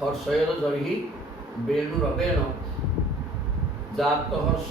ହର୍ଷୟନ ଜରିହି ବେଣୁରବେଣ ଜାତ ହର୍ଷ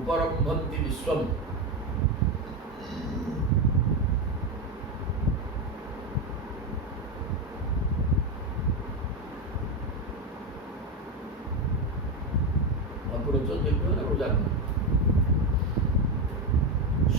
ଉପରମ୍ଭନ୍ତି ବିଶ୍ୱମ୍।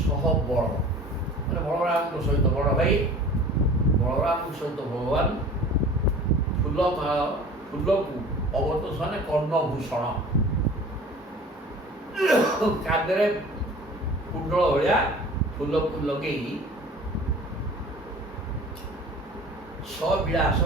ସହବଳ ମାନେ ବଳରାମଙ୍କ ସହିତ ବଡ଼ ଭାଇ, ବଳରାମଙ୍କ ସହିତ ଭଗବାନ ଫୁଲକୁ ଅବତୋଷ ମାନେ କର୍ଣ୍ଣଭୂଷଣ କାନ୍ଧରେ କୁଣ୍ଡଳ ଭଳିଆ ଫୁଲକୁ ଲଗେଇ ସବିଳାସ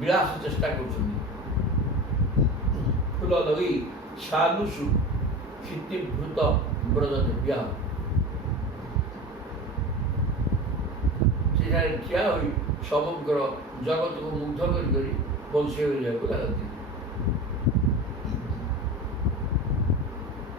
ବିଳାସ ଚେଷ୍ଟା କରୁଛନ୍ତି। ଫୁଲ ଲଗେଇ ସାଲୁଷୁ କ୍ଷିତିଭୃତ ବ୍ରଜ ଦେବ୍ୟା ସେଠାରେ ଠିଆ ହୋଇ ସମଗ୍ର ଜଗତକୁ ମୁଗ୍ଧ କରି ବଂଶୀ କରିବାକୁ ଲାଗନ୍ତି।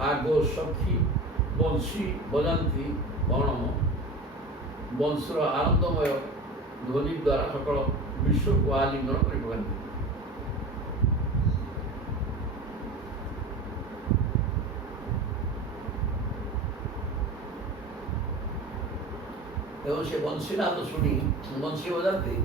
ଆଗୋ ସଖୀ ବଂଶୀ ବଜାନ୍ତି କଣ ବଂଶର ଆନନ୍ଦମୟ ଧ୍ୱନି ଦ୍ୱାରା ସକଳ ବିଶ୍ୱକୁ ଆଲିଙ୍ଗନ କରି ପକାନ୍ତି। ଏବଂ ସେ ବଂଶୀନାଦ ଶୁଣି ବଂଶୀ ବଜାନ୍ତି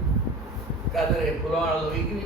କାଦେହରେ ଫୁଲମାଳ ଲଗେଇକିରି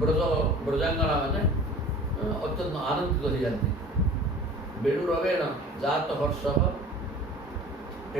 ବ୍ରଜାଙ୍ଗନା ମାନେ ଅତ୍ୟନ୍ତ ଆନନ୍ଦିତ ହୋଇଯାନ୍ତି। ବେଣୁରବେଣ ଜାତ ହର୍ଷ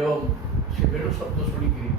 ଏବଂ ସେ ବେଣୁ ଶବ୍ଦ ଶୁଣିକିରି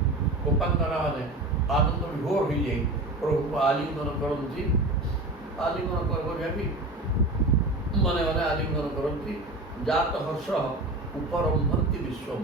ଗୋପାଙ୍ଗନା ମାନେ ଆନନ୍ଦ ବିଭୋର ହୋଇଯାଇ ପ୍ରଭୁଙ୍କୁ ଆଲିଙ୍ଗନ କରନ୍ତି। ଆଲିଙ୍ଗନ କରି ମନେ ମନେ ଆଲିଙ୍ଗନ କରନ୍ତି। ଜାତ ହର୍ଷ ଉପରମ୍ଭନ୍ତି ବିଶ୍ୱ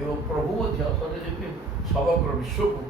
ଏବଂ ପ୍ରଭୁ ମଧ୍ୟ ସତେ ଯେମିତି ସମଗ୍ର ବିଶ୍ୱକୁ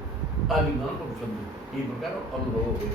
ଆଲିଙ୍ଗନ କରୁଛନ୍ତି। ଏହି ପ୍ରକାର ଅନୁଭବ ହୁଏ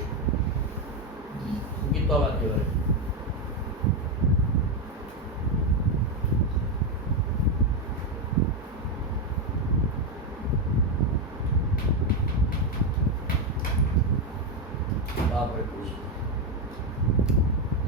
ଗୀତ ମାଧ୍ୟମରେ। ତାପରେ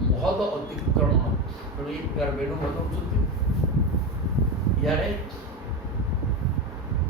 ମହଦ ଅତିକ୍ରମଣ, ତେଣୁ ଏହି ପ୍ରକାର ବେଣୁ ବଜାଉଛନ୍ତି। ଇଆଡ଼େ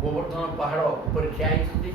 ଗୋବର୍ଦ୍ଧନ ପାହାଡ଼ ଉପରେ ଠିଆ ହେଇଛନ୍ତି।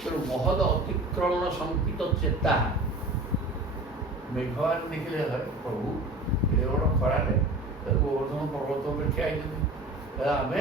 ତେଣୁ ମହଦ ଅତିକ୍ରମଣ ଶଙ୍କିତ ଚେତା ମେଘବାନ ଦେଖିଲେ ପ୍ରଭୁ ଏତେ ବଡ଼ ଖରାରେ ଗୋବର୍ଦ୍ଧନ ପର୍ବତ ଉପରେ ଠିଆ ହେଇଛନ୍ତି, ଆମେ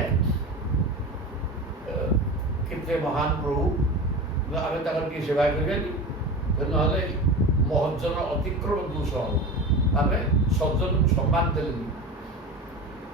କେତେ ମହାନ ପ୍ରଭୁ, ଆମେ ତାଙ୍କର ଟିକେ ସେବା କରିବାନି, ନହେଲେ ମହଜନ ଅତିକ୍ରମ ଦୋଷ ହେବ, ଆମେ ସଜ୍ଜନକୁ ସମ୍ମାନ ଦେଲେନି,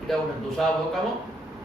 ଏଇଟା ଗୋଟେ ଦୋଷାବହ କାମ।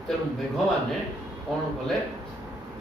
ତେଣୁ ମେଘମାନେ କ'ଣ କଲେ,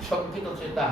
ଶଙ୍କିତ ଚେତା,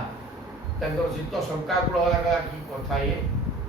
ତାଙ୍କର ଶୀତ ଶଙ୍କାକୁଳ ହେଲା କି କଥା ଇଏ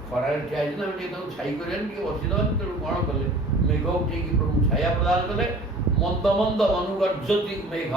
ଖରାରେ ଠିଆ ହେଇଛି ନା, ଟିକେ ତାଙ୍କୁ ଛାଇ କରିବାନି, ଟିକେ ବସିଦେବାନି। ତେଣୁ କ'ଣ କଲେ, ମେଘ ଉଠେଇକି ପ୍ରଭୁ ଛାୟା ପ୍ରଦାନ କଲେ। ମନ୍ଦ ମନ୍ଦ ଅନୁଗର୍ଜତି ମେଘ,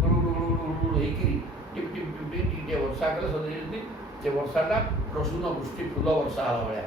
ଗୁଡ଼ୁ ଗୁଡ଼ୁ ଗୁଡ଼ୁ ଗୁଡ଼ୁ ହେଇକିରି ଟିପ୍ ଟିପ୍ ଟିପ୍ ଟିପ୍ ଟିକେ ବର୍ଷା କଲେ। ସତେ ଯେମିତି ସେ ବର୍ଷାଟା ପ୍ରସୂନ ବୃଷ୍ଟି ଫୁଲ ବର୍ଷା ହେଲା ଭଳିଆ।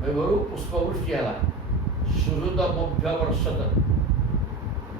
ମେଘରୁ ପୁଷ୍ପବୃଷ୍ଟି ହେଲା। ସୁହୃଦ ମଭ୍ୟ ବର୍ଷତ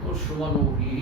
କୁସୁମନୌହି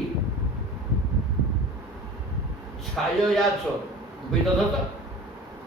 ଛାୟୟାଚ ବିଦଧତ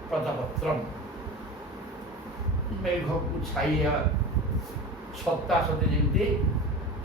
ପ୍ରତାପତ୍ରମ୍। ମେଘକୁ ଛାୟା ଛତା ସତେ ଯେମିତି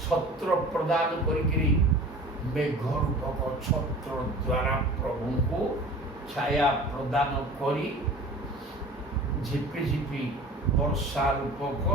ଛତ୍ର ପ୍ରଦାନ କରିକିରି ମେଘ ରୂପକ ଛତ୍ର ଦ୍ୱାରା ପ୍ରଭୁଙ୍କୁ ଛାୟା ପ୍ରଦାନ କରି ଝିପି ଝିପି ବର୍ଷା ରୂପକ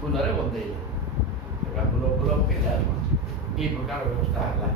ଫୁଲରେ ବନ୍ଦେଇଲେ। ଫୁଲ ଫୁଲ ପକେଇଲେ ଏହି ପ୍ରକାର ବ୍ୟବସ୍ଥା ହେଲା।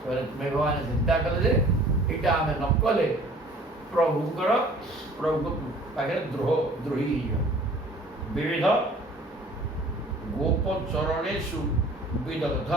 ସେମାନେ ମେଘମାନେ ଚିନ୍ତା କଲେ ଯେ ଏଇଟା ଆମେ ନ କଲେ ପ୍ରଭୁଙ୍କ ପାଖରେ ଦ୍ରୋହୀ ହେଇଯିବ। ବିବିଧ ଗୋପଚରଣେଷୁ ବିଦଗ୍ଧ,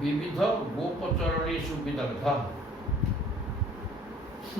ବିବିଧ ଗୋପଚରଣେଷୁ ବିଦଗ୍ଧ।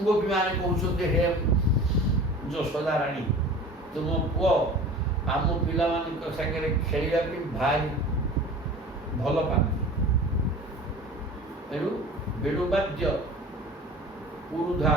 ଗୋପୀମାନେ କହୁଛନ୍ତି, ହେ ଯଶୋଦା ରାଣୀ, ତୁମ ପୁଅ ଆମ ପିଲାମାନଙ୍କ ସାଙ୍ଗରେ ଖେଳିବା ପାଇଁ ଭାରି ଭଲ ପାଆନ୍ତି। ତେଣୁ ବେଣୁବାଦ୍ୟ ପୁରୁଧା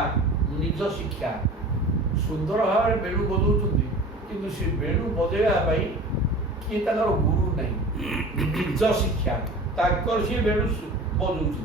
ନିଜ ଶିକ୍ଷା, ସୁନ୍ଦର ଭାବରେ ବେଣୁ ବଜାଉଛନ୍ତି, କିନ୍ତୁ ସେ ବେଣୁ ବଜାଇବା ପାଇଁ କିଏ ତାଙ୍କର ଗୁରୁ ନାହିଁ। ନିଜ ଶିକ୍ଷା ତାଙ୍କର ସିଏ ବେଣୁ ବଜାଉଛନ୍ତି,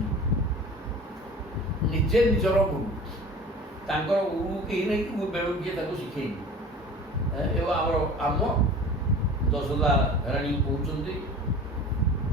ନିଜେ ନିଜର ଗୁରୁ। ତାଙ୍କର ଗୁରୁ କେହି ନାହିଁ କି ମୁଁ ବେଣୁ କିଏ ତାଙ୍କୁ ଶିଖେଇବି। ଏବଂ ଆମ ଯଶୋଦା ରାଣୀ କହୁଛନ୍ତି,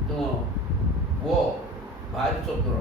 ତୁମ ପୁଅ ଭାରି ଚତୁର,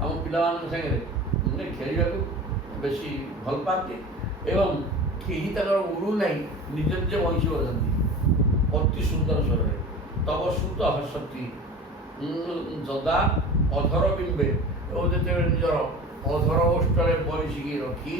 ଆମ ପିଲାମାନଙ୍କ ସାଙ୍ଗରେ ଖେଳିବାକୁ ବେଶୀ ଭଲ ପାଆନ୍ତି ଏବଂ କେହି ତାଙ୍କର ଗୁରୁ ନାହିଁ, ନିଜ ନିଜ ବଂଶୀ ବଜାନ୍ତି ଅତି ସୁନ୍ଦର ସ୍ୱରରେ। ତବ ସୁତ ହସତି ଯଦା ଅଧର ବିମ୍ବେ, ଏବଂ ଯେତେବେଳେ ନିଜର ଅଧର ଓଷ୍ଠରେ ବଂଶୀକି ରଖି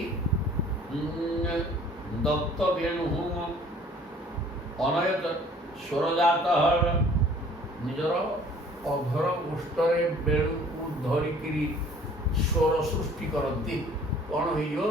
ଦତ୍ତ ବେଣୁ ଅନୟତ ସ୍ୱରଜାତ, ନିଜର ଅଧର ଓଷ୍ଠରେ ବେଣୁକୁ ଧରିକିରି ସ୍ୱର ସୃଷ୍ଟି କରନ୍ତି। କ'ଣ ହେଇଯିବ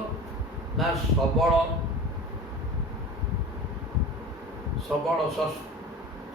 ନା ସବଳ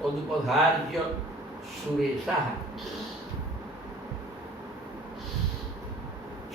ତଦୁପଧାର୍ଯ୍ୟ ସୁରେଶା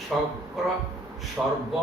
ଶକ୍ର ସର୍ବ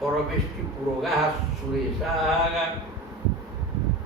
ପରବେଷ୍ଟି ପୁରୋଗା ସୁରେଶା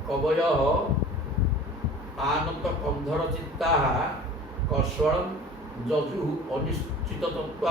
କବୟ ଆନତ କନ୍ଧର ଚିତ୍ତା କସ୍ୱଳଂ ଯଜୁ ଅନିଶ୍ଚିତ ତତ୍ତ୍ୱ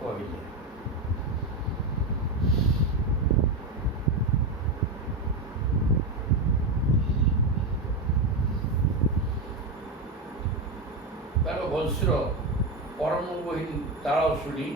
କହିଲେ। ତାର ବଂଶୀର ପରମ ବୋହିନୀ ତାଳ ଶୁଣି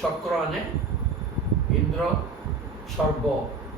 ଚକ୍ର ମାନେ ଇନ୍ଦ୍ର ସର୍ବ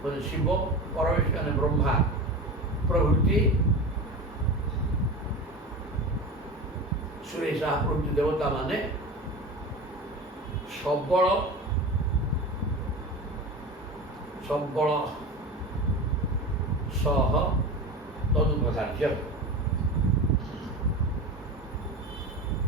ମାନେ ଶିବ ପରମେଶ୍ୱର ମାନେ ବ୍ରହ୍ମା ପ୍ରଭୃତି ସୁରେଶ ପ୍ରଭୃତି ଦେବତା ମାନେ ସବଳ ସହ ତଦୁପଧାର୍ଯ୍ୟ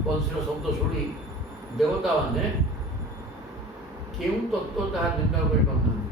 ବଂଶୀର ଶବ୍ଦ ଶୁଣି ଦେବତା ମାନେ କେଉଁ ତତ୍ତ୍ୱ ତାହା ନିର୍ଣ୍ଣୟ କରିପାରୁନାହାନ୍ତି।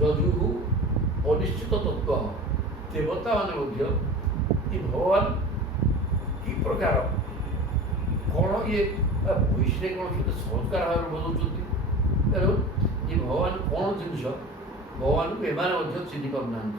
ଯଜୁ ଅନିଶ୍ଚିତ ତତ୍ତ୍ୱ ଦେବତା ମାନେ ମଧ୍ୟ ଏ ଭଗବାନ କି ପ୍ରକାର କ'ଣ ଇଏ ବୈଶ୍ରେ କ'ଣ କେତେ ସଂସ୍କାର ଭାବରେ ବଦଉଛନ୍ତି। ତେଣୁ ଏ ଭଗବାନ କ'ଣ ଜିନିଷ ଭଗବାନଙ୍କୁ ଏମାନେ ମଧ୍ୟ ଚିହ୍ନି ପାରୁନାହାନ୍ତି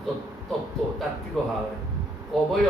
ତତ୍ତ୍ୱ ତାତ୍ତ୍ୱିକ ଭାବରେ। କବୟ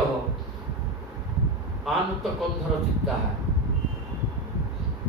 ଆନୁତ କନ୍ଧର ଚିତ୍ତା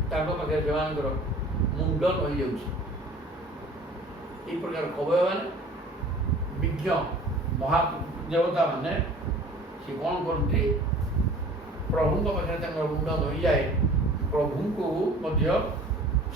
ତାଙ୍କ ପାଖରେ ସେମାନଙ୍କର ମୁଣ୍ଡ ରହିଯାଉଛି। ଏହି ପ୍ରକାର କବୟ ମାନେ ବିଜ୍ଞ ମହାଦେବତା ମାନେ ସେ କ'ଣ କରନ୍ତି ପ୍ରଭୁଙ୍କ ପାଖରେ ତାଙ୍କର ମୁଣ୍ଡ ରହିଯାଏ। ପ୍ରଭୁଙ୍କୁ ମଧ୍ୟ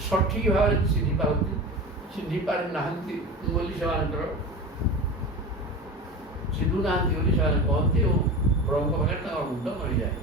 ସଠିକ୍ ଭାବରେ ଚିହ୍ନି ପାରିନାହାନ୍ତି ବୋଲି ସେମାନଙ୍କର ଚିହ୍ନୁନାହାନ୍ତି ବୋଲି ସେମାନେ କହନ୍ତି ଏବଂ ପ୍ରଭୁଙ୍କ ପାଖରେ ତାଙ୍କର ମୁଣ୍ଡ ରହିଯାଏ।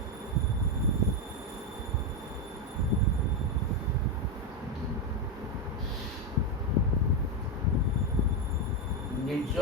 ନିଜ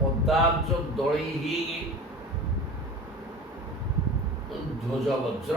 ପଦାବ୍ଜ ଦଳୈ ଧ୍ୱଜ ବଜ୍ର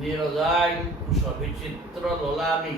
ନିରଜାଙ୍କୁଶ ବିଚିତ୍ର ଲଲାମି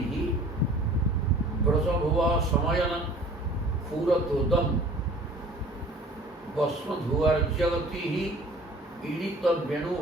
ବ୍ରଜଭୁବ ସମୟନ ক্ষুরতোদম বস্মধুয়ার্যগতি ঈড়িত বেণু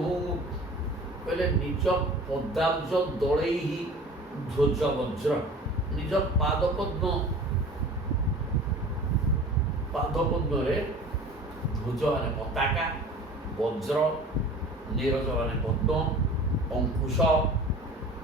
କହିଲେ ନିଜ ପଦାବ୍ଜ ଦଳେଇ ଧ୍ୱଜ ବଜ୍ର ନିଜ ପାଦପଦ୍ମରେ ଧ୍ୱଜ ମାନେ ପତାକା, ବଜ୍ର ନିରଜ ମାନେ ପଦ୍ମ, ଅଙ୍କୁଶ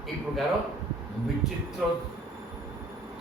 এই ପ୍ରକାର ବିଚିତ୍ର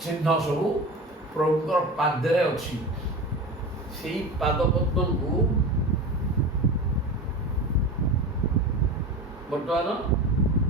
ଚିହ୍ନ ସବୁ ପ୍ରଭୁଙ୍କର ପାଦରେ ଅଛି। ସେଇ ପାଦପଦ୍ମକୁ ବର୍ତ୍ତମାନ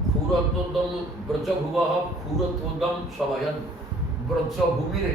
ক্ষুরতୋଦମ ବ୍ରଜଭୁବ ক্ষুরତୋଦମ ସମୟନ୍ ବ୍ରଜଭୂମିରେ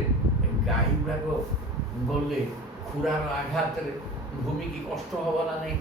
ଗାଈ ଗୁଡ଼ାକ ଗଲେ ଖୁରାର ଆଘାତରେ ଭୂମିକି କଷ୍ଟ ହେବ ନା ନାହିଁ।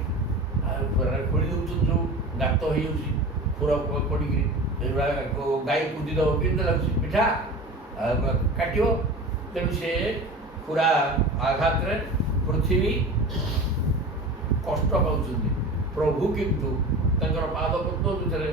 ଖୋଳି ଦେଉଛନ୍ତି ଯେଉଁ ଗାତ ହେଇଯାଉଛି ଖୁରା ପଡ଼ିକିରି ଗାଈ କୁଦି ଦେବ କେମିତି ଲାଗୁଛି ପିଠା କାଟିବ। ତେଣୁ ସେ ଖୁରା ଆଘାତରେ ପୃଥିବୀ କଷ୍ଟ ପାଉଛନ୍ତି। ପ୍ରଭୁ କିନ୍ତୁ ତାଙ୍କର ପାଦପଦ୍ମ ଭିତରେ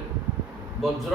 ବଜ୍ର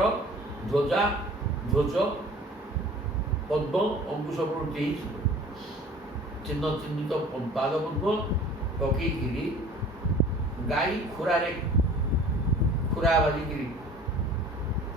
ଧ୍ୱଜ ପଦ୍ମ ଅଙ୍କୁଶ ପ୍ରଭୃତି ଚିହ୍ନ ଚିହ୍ନିତ ପାଦପଦ୍ମ ପକେଇକିରି ଗାଈ ଖୁରା ବାଜିକିରି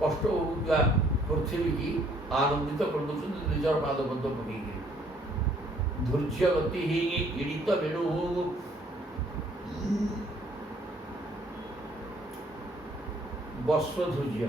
କଷ୍ଟ ହେଉଥିବା ପୃଥିବୀକି ଆନନ୍ଦିତ କରିଦେଉଛନ୍ତି ନିଜର ପାଦପଦ୍ମ ପକେଇକିରି। ଧୈର୍ଯ୍ୟ ଗତି ହେଇକି ପୀଡ଼ିତ ବେଣୁ ବସ୍ୱଧୂର୍ଯ୍ୟ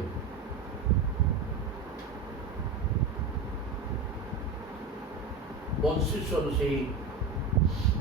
ବଂଶୀଶ୍ୱର ସେହି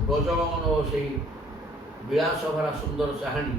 ବ୍ରଜଗମନ ଓ ସେହି ବିଳାସ ଭରା ସୁନ୍ଦର ଚାହାଣୀ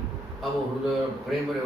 ଆମ ହୃଦୟ ପ୍ରେମରେ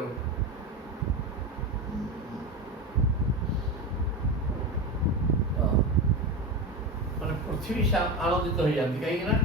ମାନେ ପୃଥିବୀ ଆନନ୍ଦିତ ହେଇଯାନ୍ତି। କାହିଁକିନା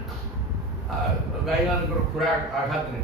ଗାଈମାନଙ୍କର ଖୁରା ଆଘାତରେ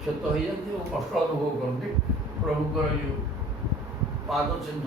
କ୍ଷତ ହେଇଯାନ୍ତି ଏବଂ କଷ୍ଟ ଅନୁଭବ କରନ୍ତି। ପ୍ରଭୁଙ୍କର ଯେଉଁ ପାଦ ଚିହ୍ନ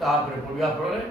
ତାପରେ ପଡ଼ିବା ଫଳରେ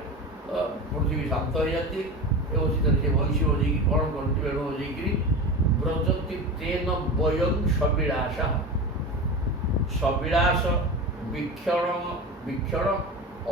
ପୃଥିବୀ ଶାନ୍ତ ହେଇଯାନ୍ତି ଏବଂ ସେଥିରେ ସେ ବଂଶୀ ବଜେଇକି କ'ଣ କରନ୍ତି ବେଣୁ ବଜେଇକିରି ବ୍ରଜନ୍ତି ତେନ ବୟଂ ସବିଳାସ ବୀକ୍ଷଣ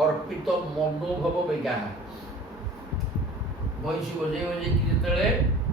ଅର୍ପିତ ମନୋଭବ ବେଗା। ବଂଶୀ ବଜେଇ ବଜେଇକି ଯେତେବେଳେ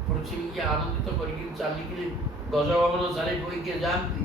ପୃଥିବୀକି ଆନନ୍ଦିତ କରିକି ଚାଲିକିରି ଗଜଗମନ ଚାଲି ପଡ଼ିକି ଯାଆନ୍ତି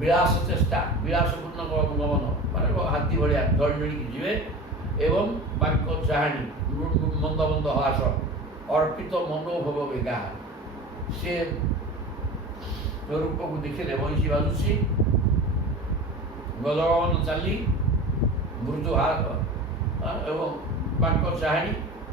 ବିଳାସ ଚେଷ୍ଟା ବିଳାସପୂର୍ଣ୍ଣ ଗମନ ମାନେ ହାତୀ ଭଳିଆ ଦଳି ଦଳିକି ଯିବେ ଏବଂ ବାକ୍ୟ ଚାହାଣୀ ମନ୍ଦ ମନ୍ଦ ହ୍ରାସ ଅର୍ପିତ ମନୋଭବ ବେଗା। ସେ ରୂପକୁ ଦେଖିଲେ ବଂଶୀ ବାଜୁଛି ଗଜଗମନ ଚାଲି ମୃଦୁ ହାସ ଏବଂ ବାକ୍ୟ ଚାହାଣୀ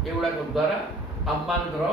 ଏଗୁଡ଼ାକ ଦ୍ୱାରା ଆମମାନଙ୍କର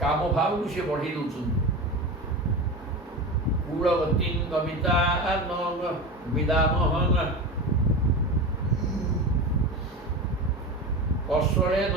କାମ ଭାବକୁ ସେ ବଢ଼େଇ ଦେଉଛନ୍ତି। କୂଳବତୀ ଗମିତା ବିଦାମହଂ କୌଶଳେନ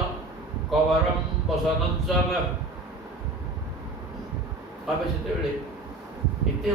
କବରଂ ବସନଞ୍ଚ। ଆମେ ସେତେବେଳେ ଏତେ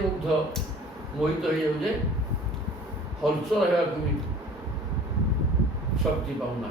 ମୋହିତ ହେଇଯାଉ ଯେ ହଲଚଲ ହେବାକୁ ବି ଶକ୍ତି ପାଉନା।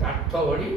କାଠ ଭଳି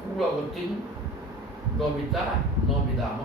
କୂଳବତୀ ଗମିତା ନ ବିଦାମ।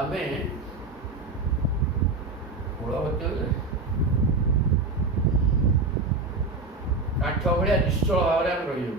ଆମେ କୂଳବତୀ କାଠ ଭଳିଆ ନିଶ୍ଚଳ ଭାବରେ ଆମେ ରହିଯାଉ।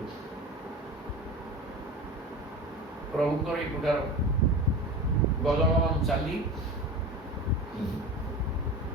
ପ୍ରଭୁଙ୍କର ଏ ପ୍ରକାର ଗଜଗମନ ଚାଲି,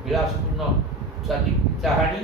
ବିଳାସପୂର୍ଣ୍ଣ ଚାଲି ଚାହାଣୀ,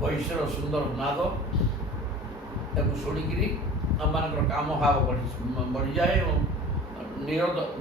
ବୈଶ୍ୟର ସୁନ୍ଦର ନାଦ ତାକୁ ଶୁଣିକିରି ଆମମାନଙ୍କର କାମ ଭାବ ବଢ଼ିଯାଏ ଏବଂ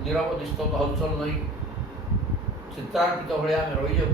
ନିରବ ନିସ୍ତବ୍ଧ ହଲଚଲ ନେଇ ଚିତ୍ରାର୍ପିତ ଭଳିଆ ଆମେ ରହିଯାଉ।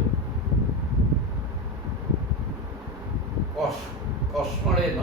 କସ୍ମଳେନ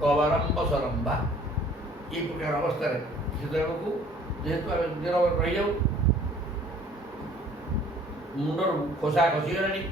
କବରମ୍ବ ସରମ୍ବା। এই ପ୍ରକାର ଅବସ୍ଥାରେ ସେତେବେଳକୁ ଯେହେତୁ ଆମେ ନିରବ ରହିଯାଉ, ମୁଣ୍ଡରୁ ଖୋସା ଖସିଗଲାଣି,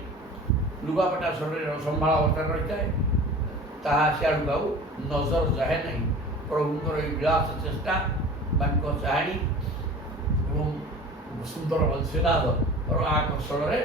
ଲୁଗାପଟା ଶରୀରରେ ସମ୍ଭାଳ ଅବସ୍ଥାରେ ରହିଥାଏ, ତାହା ସିଆଡ଼କୁ ଆଉ ନଜର ଯାଏ ନାହିଁ। ପ୍ରଭୁଙ୍କର ଏହି ବିଳାସ ଚେଷ୍ଟା, ତାଙ୍କ ଚାହାଣୀ ଏବଂ ସୁନ୍ଦର ବଂଶୀନାଦର ଆକର୍ଷଣରେ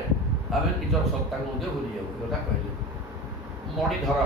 ଆମେ ନିଜର ସତ୍ତାକୁ ମଧ୍ୟ ଭୁଲିଯାଉ। ଏ କଥା କହିଲେ ମଣିଧର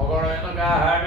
ଅଗଣୟନ ଗାହାଗ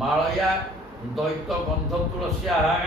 ମାଳୟା ଦୈତ ଗନ୍ଧ ତୁଳସ୍ୟାହାଗ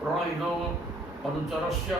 ପ୍ରଣୟନ ଅନୁଚରସ୍ୟ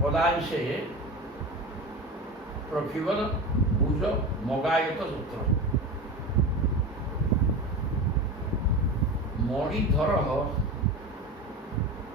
ପଦାଂଶେ ପ୍ରକ୍ଷିବନ ଭୁଜ ମଗାୟତ ସୂତ୍ର। ମଣିଧର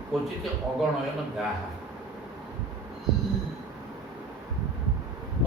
କ୍ୱଚିତ ଅଗଣୟନ ଗାହା।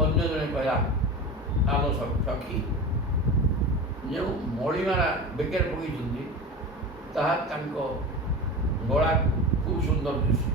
ଅନ୍ୟ ଜଣେ କହିଲା, ଆଲୋ ସଖୀ, ଯେଉଁ ମଣିମାଳା ବେକରେ ପକାଇଛନ୍ତି ତାହା ତାଙ୍କ ଗଳାକୁ ଖୁବ୍ ସୁନ୍ଦର ଦିଶୁଛି।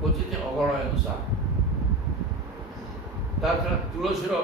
କ୍ୱଚିତ ଅଗଣୟନ ସା। ତା ଛଡ଼ା ତୁଳସୀର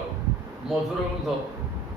ମଧୁର ଗନ୍ଧ,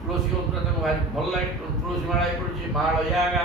ତୁଳସୀ ଗନ୍ଧ ତାଙ୍କୁ ଭାରି ଭଲ ଲାଗେ। ତୁଳସୀ ମାଳା ପଡ଼ିଛି ମାଳୟା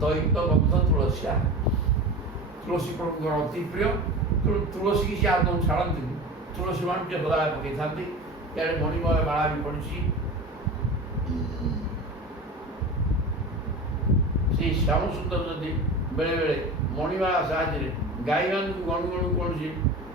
ଦୈତ ଗନ୍ଧ ତୁଳସୀଆ। ତୁଳସୀ ପ୍ରଭୁଙ୍କର ଅତି ପ୍ରିୟ। ତେଣୁ ତୁଳସୀ କିଛି ଆଦୌ ଛାଡ଼ନ୍ତିନି, ତୁଳସୀ ମାଳ ଟିକେ ସଦାବେଳେ ପକାଇଥାନ୍ତି। ଇଆଡ଼େ ମଣିମୟ ମାଳା ବି ପଡ଼ିଛି। ସେଇ ଶ୍ୟାମ ସୁନ୍ଦର ଯଦି ବେଳେବେଳେ ମଣିମାଳା ସାହାଯ୍ୟରେ ଗାଈମାନଙ୍କୁ ଗଣୁ ଗଣୁ କୌଣସି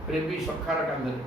ପ୍ରେମୀ ସଖାର କାନ୍ଧରେ,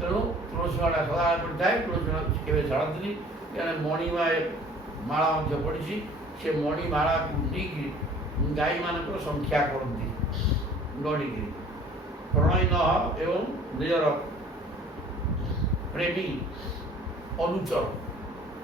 ତେଣୁ ତୁଳସୀ ମାଳା ସଦାବେଳେ ପଡ଼ିଥାଏ। ତୁଳସୀ ମାଳା କେବେ ଛାଡ଼ନ୍ତିନି। କାରଣ ମଣିମୟ ମାଳା ମଧ୍ୟ ପଡ଼ିଛି। ସେ ମଣିମାଳାକୁ ନେଇକି ଗାଈମାନଙ୍କର ସଂଖ୍ୟା କରନ୍ତି ଗଣିକିରି। ପ୍ରଣୟନ ଏବଂ ନିଜର ପ୍ରେମୀ ଅନୁଚର,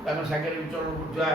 ତାଙ୍କ ସାଙ୍ଗରେ ବିଚରଣ କରୁଥିବା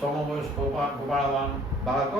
ସମବୟସ୍କ ଗୋପାଳବାନ ବାଳକ,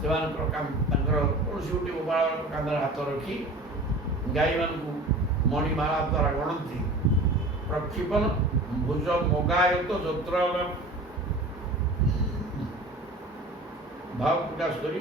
ସେମାନଙ୍କର ତାଙ୍କର କୌଣସି ଗୋଟିଏ ଗୋପାଳଙ୍କ କାନ୍ଧରେ ହାତ ରଖି ଗାଈମାନଙ୍କୁ ମଣିମାଳା ଦ୍ୱାରା ଗଣନ୍ତି। ପ୍ରକ୍ଷିପନ ଭୁଜ ମଗାୟତ ଯତ୍ର ଭାବ ପ୍ରକାଶ କରି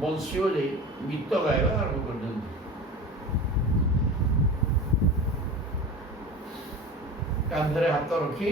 ବଂଶୀ ବଜାଇ ଗୀତ ଗାଇବା ଆରମ୍ଭ କରିଛନ୍ତି। କାନ୍ଧରେ ହାତ ରଖି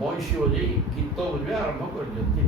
ବଂଶୀ ବଜାଇ ଗୀତ ବୋଲିବା ଆରମ୍ଭ କରିଛନ୍ତି।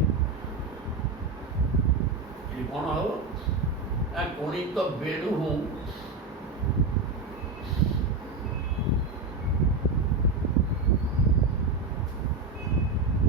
କ'ଣ ହବ ନା, କୋଣିତ ବେଣୁ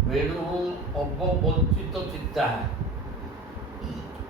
ବେଣୁ ଅବବଞ୍ଚିତ ଚିତ୍ତା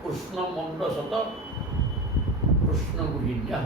କୃଷ୍ଣ ମଣ୍ଡ ସତ କୃଷ୍ଣ ଗୃହିଣ୍ୟା।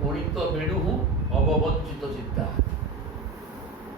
କୋଣିତ ବେଣୁ ଅବବଞ୍ଚିତ ଚିତ୍ତା।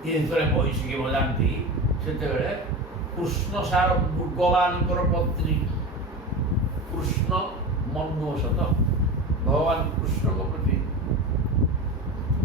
ଯେତେବେଳେ ବୈଶିକି ବଜାନ୍ତି ସେତେବେଳେ କୃଷ୍ଣ ସାର ଭଗବାନଙ୍କର ପତ୍ନୀ କୃଷ୍ଣ ମନୋସତ, ଭଗବାନ କୃଷ୍ଣଙ୍କ ପ୍ରତି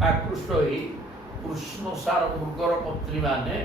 ଆକୃଷ୍ଟ ହୋଇ କୃଷ୍ଣ ସାର ମୃଗର ପତ୍ନୀମାନେ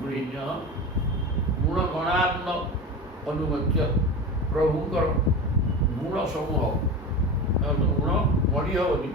ଗୃହିଣ୍ୟ ଗୁଣଗଣାନ୍ନ ଅନୁଗତ୍ୟ। ପ୍ରଭୁଙ୍କର ଗୁଣ ସମୂହ, ଗୁଣ ମଡ଼ି ହେବନି,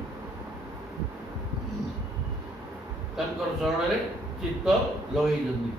ତାଙ୍କର ଚରଣରେ ଚିତ୍ତ ଲଗେଇଛନ୍ତି।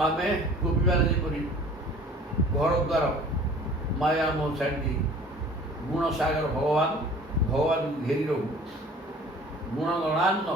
ଆମେ ଗୋପୀମାନେ ଯେପରି ଘର ଦ୍ୱାର ମାୟା ମୋହ ଛାଡ଼ି ଗୁଣସାଗର ଭଗବାନଙ୍କୁ ଘେରି ରହୁ, ଗୁଣଗଣାନ୍ନ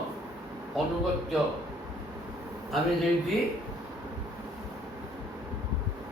ଅନୁଗତ୍ୟ ଆମେ ଯେମିତି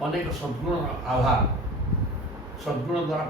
ଅନେକ ସଦ୍ଗୁଣର ଆଧାର, ସଦ୍ଗୁଣର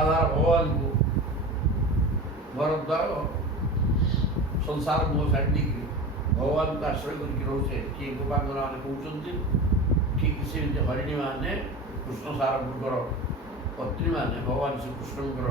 ଆଧାର ଭଗବାନଙ୍କୁ ଘର ଦ୍ୱାର ସଂସାର ମୋହ ଛାଡ଼ି ଦେଇକି ଭଗବାନଙ୍କୁ ଆଶ୍ରୟ କରିକି ରହୁଛେ, କିଏ ଗୋପାଙ୍ଗନା ମାନେ କହୁଛନ୍ତି। ଠିକ୍ ସେମିତି ହରିଣୀ ମାନେ କୃଷ୍ଣ ସାରଙ୍କର ପତ୍ନୀମାନେ ଭଗବାନ ଶ୍ରୀକୃଷ୍ଣଙ୍କର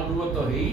ଅନୁଗତ ହେଇ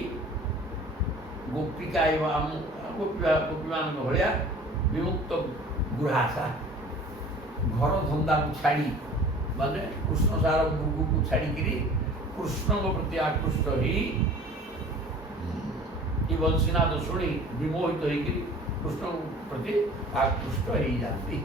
ଗୋପୀମାନଙ୍କ ଭଳିଆ ବିମୁକ୍ତ ଗୃହାସା ଘର ଧନ୍ଦାକୁ ଛାଡ଼ି, ମାନେ କୃଷ୍ଣ ସାର ଭୋଗକୁ ଛାଡ଼ିକିରି କୃଷ୍ଣଙ୍କ ପ୍ରତି ଆକୃଷ୍ଟ ହେଇ ଏ ବଂଶୀନାଦ ଶୁଣି ବିମୋହିତ ହେଇକିରି କୃଷ୍ଣଙ୍କ ପ୍ରତି ଆକୃଷ୍ଟ ହେଇଯାନ୍ତି।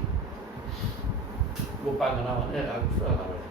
ଗୋପାଙ୍ଗନା ମାନେ ଆକୃଷ୍ଟ ହେଲା ବେଳେ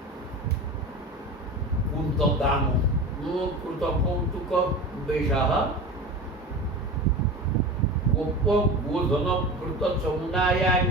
କୁନ୍ତ ଦାମ କୃତ କୌତୁକ ବେଶାହ ଗୋପ ଗୋଧନ କୃତ ଯମୁନାୟାଂ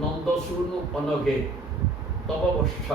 ନନ୍ଦସୂନୁ ଅନଘେ ତବ ବଷ୍ଠ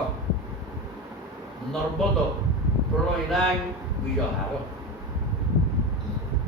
ନର୍ମଦ ପ୍ରଣୟିନାଂ ବିଜହାର।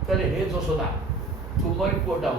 ତାହେଲେ ହେ ଯଶୋଦା, ତୁମରି ପୁଅଟା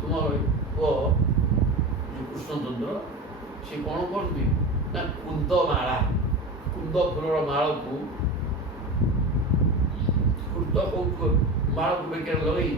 ତୁମର ପୁଅ କୃଷ୍ଣଚନ୍ଦ୍ର ସେ କ'ଣ କରନ୍ତି ନା କୁନ୍ଦ ଫୁଲର ମାଳକୁ କୃତ କୌତୁକ ମାଳକୁ ବେକରେ ଲଗେଇ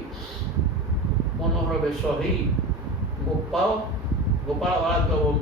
ମନୋହର ବେଶ ହେଇ ଗୋପାଳ ବାଳକ ଏବଂ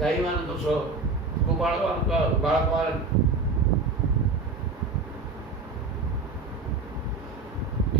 ଗାଈମାନଙ୍କ ସହ ବାଳକମାନେ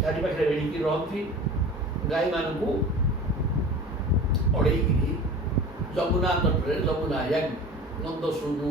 ଚାରି ପାଖରେ ଏଡ଼ିକି ରହନ୍ତି। ଗାଈମାନଙ୍କୁ ଅଡ଼େଇକିରି ଯମୁନା ତଟରେ ଯମୁନା ନନ୍ଦସୂନୁ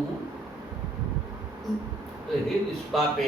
ନିଷ୍ପାପେ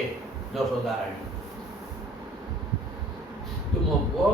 ଯଶୋଦାରାଣୀ, ତୁମ ପୁଅ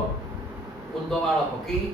କୁନ୍ଦମାଳ ପକେଇ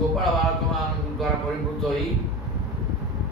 ଗୋପାଳ ବାଳକମାନଙ୍କ ଦ୍ୱାରା ପରିବୃତ ହୋଇ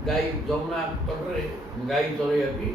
ଗାଈ ଯମୁନା ତଟରେ ଗାଈ ଚରେଇବାକୁ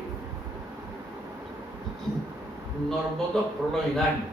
ନର୍ମଦ ପ୍ରଣୟିନାନି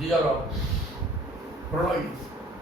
ନିଜର ପ୍ରଣୟୀ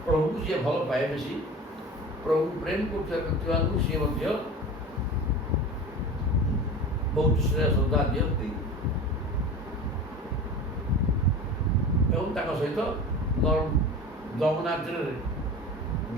ପ୍ରଭୁକୁ ଯିଏ ଭଲ ପାଏ ବେଶୀ, ପ୍ରଭୁ ପ୍ରେମ କରୁଥିବାଙ୍କୁ ସିଏ ମଧ୍ୟ ବହୁତ ସ୍ନେହ ଶ୍ରଦ୍ଧା ଦିଅନ୍ତି ଏବଂ ତାଙ୍କ ସହିତ ଯମୁନା ତୀରରେ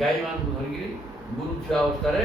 ଗାଈମାନଙ୍କୁ ଧରିକିରି ବୁଲୁଥିବା ଅବସ୍ଥାରେ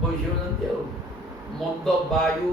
ବୈଶିବ ଯାଆନ୍ତି। ଆଉ ମନ୍ଦ ବାୟୁ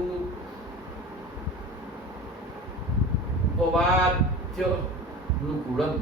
ଉପବାଦ୍ୟ ନୁକୁଳମ୍,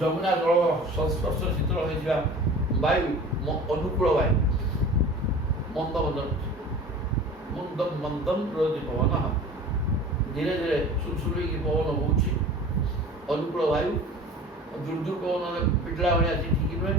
ଯମୁନା ଜଳ ସଂସ୍ପର୍ଶ ଶୀତଳ ହୋଇଥିବା ବାୟୁ ଅନୁକୂଳ ବାୟୁ ମନ୍ଦମ ପ୍ରତି ପବନ, ଧୀରେ ଧୀରେ ସୁଲସୁଲିକି ପବନ ହେଉଛି ଅନୁକୂଳ ବାୟୁ, ଦୁର୍ଦୁର ପବନ ପିଟିଲା ଭଳିଆ ସେ ଠିକ୍ ନୁହେଁ।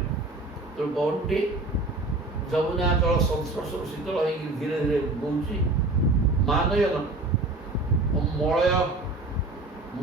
ତେଣୁ ପବନଟି ଯମୁନା ଜଳ ସଂସ୍ପର୍ଶରୁ ଶୀତଳ ହେଇକି ଧୀରେ ଧୀରେ ବହୁଛି। ମାନୟନ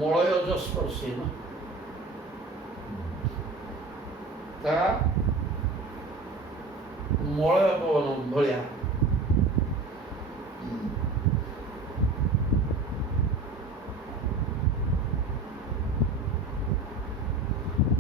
ମଳୟଜ ସ୍ପର୍ଶେନ, ତା ମଳୟ ପବନ ଭଳିଆ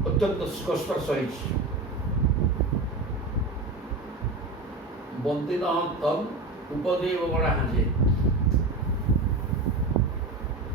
ଅତ୍ୟନ୍ତ ସୁଖସ୍ପର୍ଶ ହେଇଛି। ବନ୍ଦିନ ତମ୍ ଉପଦେବ ଗଣା ହାଜେ,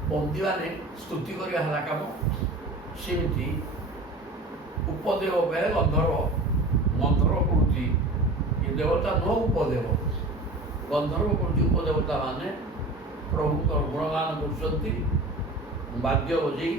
ବନ୍ଦୀମାନେ ସ୍ତୁତି କରିବା ହେଲା କାମ, ସେମିତି ଉପଦେବ ବେଳେ ଗନ୍ଧର୍ବ ପ୍ରଭୃତି ଦେବତା ନ ଉପଦେବ, ଗନ୍ଧର୍ବ ପ୍ରଭୃତି ଉପଦେବତା ମାନେ ପ୍ରଭୁଙ୍କର ଗୁଣଗାନ କରୁଛନ୍ତି। ବାଦ୍ୟ ବଜେଇ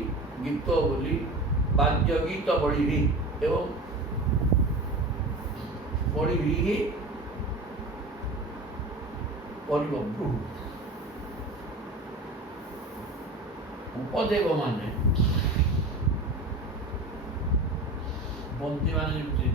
ଗୀତ ବୋଲି ବାଦ୍ୟ ଗୀତ ବଢ଼ିବି ଏବଂ ବଢ଼ିବି ପରିବଭ୍ରୁ। ଉପଦେବ ମାନେ ବନ୍ଦୀମାନେ ଯେମିତି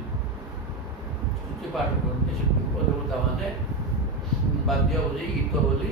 ସ୍ତୁତି ପାଠ କରନ୍ତି, ସେମିତି ଉପଦେବତା ମାନେ ବାଦ୍ୟ ବୋଲି ଗୀତ ବୋଲି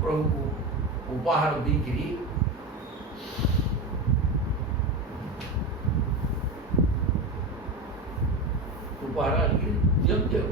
ପ୍ରଭୁକୁ ଉପହାର ଦେଇକିରି ଉପହାର ଆଣିକି ଦିଅନ୍ତି। ଆଉ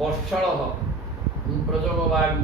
ବର୍ଷଳ ବ୍ରଜଗବାୟୁ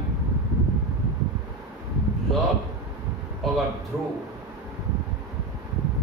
ଅଗଧ୍ରୁ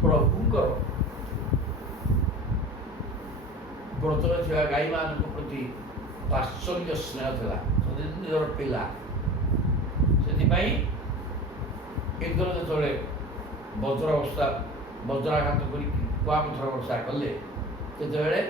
ପ୍ରଭୁଙ୍କର ବ୍ରତରେ ଥିବା ଗାଈମାନଙ୍କ ପ୍ରତି ବାତ୍ସଲ୍ୟ ସ୍ନେହ ଥିଲା, ନିଜର ପିଲା। ସେଥିପାଇଁ ଇନ୍ଦ୍ର ଯେତେବେଳେ ବଜ୍ରାଘାତ କରିକି କୁଆପଥର ବର୍ଷା କଲେ, ସେତେବେଳେ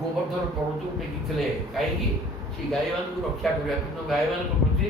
ଗୋବର୍ଦ୍ଧନ ପର୍ବତକୁ ଟେକିଥିଲେ। କାହିଁକି? ସେ ଗାଈମାନଙ୍କୁ ରକ୍ଷା କରିବା, କିନ୍ତୁ ଗାଈମାନଙ୍କ ପ୍ରତି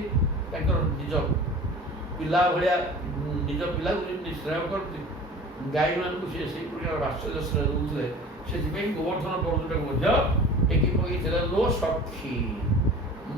ତାଙ୍କର ନିଜ ପିଲା ଭଳିଆ, ନିଜ ପିଲାକୁ ଯେମିତି ସ୍ନେହ କରନ୍ତି, ଗାଈମାନଙ୍କୁ ସେ ସେଇ ପ୍ରକାର ବାତ୍ସଲ୍ୟ ସ୍ନେହ ଦେଉଥିଲେ। ସେଥିପାଇଁ ଗୋବର୍ଦ୍ଧନ ପର୍ବତଟାକୁ ମଧ୍ୟ ଟେକି ପକାଇଥିଲେ। ଲୋ ସଖୀ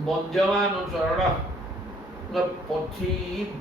ବନ୍ଦ୍ୟମାନ ଚରଣ ପଥି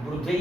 ବୃଦ୍ଧି।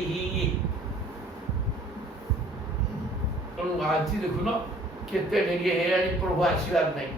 ତେଣୁ ଆଜି ଦେଖୁନ କେତେ ଡେରି ହେଇଗଲାଣି, ପ୍ରଭୁ ଆସିବାର ନାହିଁ।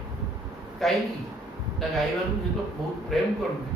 କାହିଁକି ନା ଗାଈମାନଙ୍କୁ ସେ ତ ବହୁତ ପ୍ରେମ କରନ୍ତି,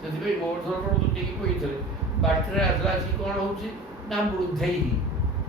ସେଥିପାଇଁ ଗୋବର୍ଦ୍ଧନ ପର୍ବତ ଟେକି ପକାଇଥିଲେ। ବାଟରେ ଆସିଲା ଆସିକି କ'ଣ ହେଉଛି ନା ବୃଦ୍ଧେଇ,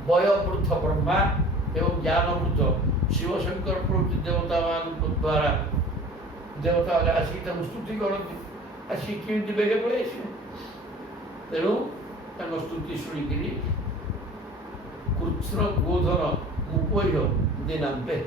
ବୟବୃଦ୍ଧ ବ୍ରହ୍ମା ଏବଂ ଜ୍ଞାନବୃଦ୍ଧ ଶିବଶଙ୍କର ପ୍ରଭୃତି ଦେବତାମାନଙ୍କ ଦ୍ୱାରା ଦେବତାମାନେ ଆସିକି ତାଙ୍କୁ ସ୍ତୁତି କରନ୍ତି। ଆସିକି କେମିତି ବେଗେ ପଳେଇ ଆସିବେ? ତେଣୁ ତାଙ୍କ ସ୍ତୁତି ଶୁଣିକିରି କୃଷ୍ଣ ଗୋଧନ ମୁପୈହ ଦିନାନ୍ତେ,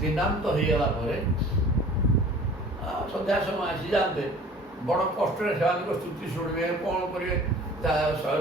ଦିନାନ୍ତ ହେଇଗଲା ପରେ ସନ୍ଧ୍ୟା ସମୟ ଆସିଯାଆନ୍ତେ, ବଡ଼ କଷ୍ଟରେ ସେମାନଙ୍କ ସ୍ତୁତି ଶୁଣିବେ, କ'ଣ କରିବେ?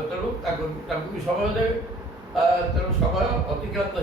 ତେଣୁ ତାଙ୍କୁ ବି ସମୟ ଦେବେ। ତେଣୁ ସମୟ ଅତିକ୍ରାନ୍ତ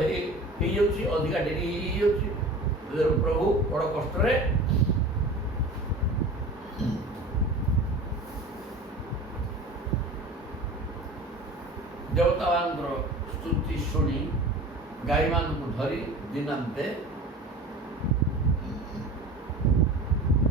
ହେଇଯାଉଛି, ଅଧିକା ଡେରି ହେଇଯାଉଛି। ପ୍ରଭୁ ବଡ଼ କଷ୍ଟରେ ଦେବତାମାନଙ୍କର ସ୍ତୁତି ଶୁଣି ଗାଈମାନଙ୍କୁ ଧରି ଦିନାନ୍ତେ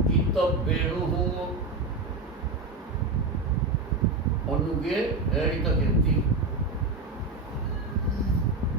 ଗୀତ ବେଣୁ ଅନୁଗେ ଏଣିତ କେମିତି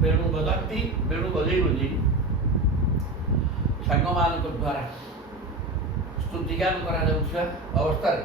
ବେଣୁ ବଜାନ୍ତି। ବେଣୁ ବଜେଇ ବଜେଇ ସାଙ୍ଗମାନଙ୍କ ଦ୍ୱାରା ସ୍ତୁତିଗାନ କରାଯାଉଥିବା ଅବସ୍ଥାରେ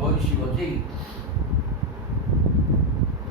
ବଂଶୀ ବଜେଇ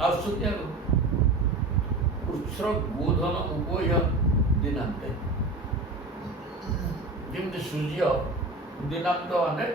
ଆସୁଛନ୍ତି କୃଷ୍ଣ ଗୋଧନ ଉପୟ ଦିନାନ୍ତେ। ଯେମିତି ସୂର୍ଯ୍ୟ ଦିନାନ୍ତ ମାନେ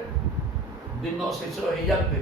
ଦିନ ଶେଷ ହେଇଯାନ୍ତେ,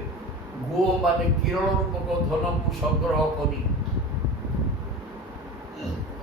ଗୋ ମାନେ କିରଣ ରୂପକ ଧନକୁ ସଂଗ୍ରହ କରି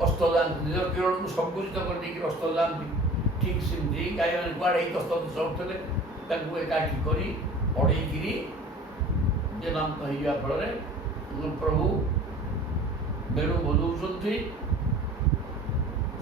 ଅସ୍ତ ଯାଆନ୍ତି, ନିଜ କିରଣକୁ ସଙ୍କୁଚିତ କରିଦେଇକି ଅସ୍ତ ଯାଆନ୍ତି। ଠିକ୍ ସେମିତି ଗାଈମାନେ କୁଆଡ଼େ ଏଇ ତସ୍ତ ସବୁଥିଲେ, ତାଙ୍କୁ ଏକାଠି କରି ଅଡ଼େଇକିରି ଦିନାନ୍ତ ହେଇଯିବା ଫଳରେ ପ୍ରଭୁ ବେଣୁ ବଜାଉଛନ୍ତି।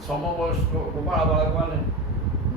ସମବୟସ୍କ ଗୋପାଳ ବାଳକମାନେ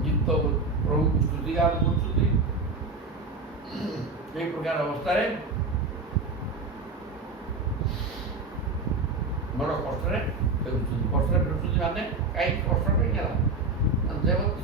ଗୀତ ପ୍ରଭୁଙ୍କୁ ସ୍ତୁତିଗାନ କରୁଛନ୍ତି। ଏହି ପ୍ରକାର ଅବସ୍ଥାରେ ବଡ଼ କଷ୍ଟରେ ଫେରୁଛନ୍ତି। କଷ୍ଟରେ ଫେରୁଛନ୍ତି ମାନେ କାହିଁକି କଷ୍ଟ ହେଇଗଲା?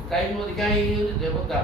ଟାଇମ୍ ଅଧିକା ହେଇଯାଉଛି। ଦେବତା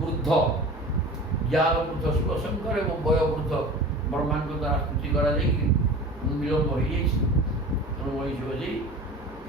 ବୃଦ୍ଧ ଜ୍ଞାନ ବୃଦ୍ଧ ଶିବଶଙ୍କର ଏବଂ ବୟବୃଦ୍ଧ ବ୍ରହ୍ମାଙ୍କ ଦ୍ୱାରା ସ୍ତୁତି କରାଯାଇକି ବିଳମ୍ବ ହେଇଯାଇଛି। ତେଣୁ ମହିଷୀ ବଜେଇ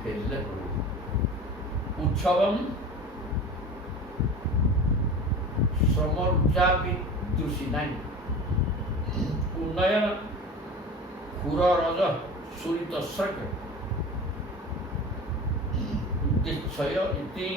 ଫେରିଲେ ପ୍ରଭୁ। ଉତ୍ସବମ୍ ସମରୁଚାପି ଦୃଷି ନାହିଁ, ଉନ୍ନୟନ ଖୁର ରଜ ସୁରିତ ସକ ଉଦ୍ଦେଶ୍ୟ ଇତି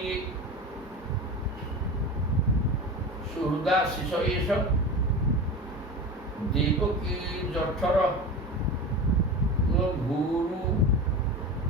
ସୁହୃଦା ଶିଷ ଏଷ ଦେବକୀ ଜଠର ଭୂରୁ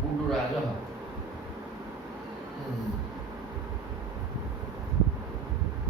ଉଡ଼ୁରାଜ।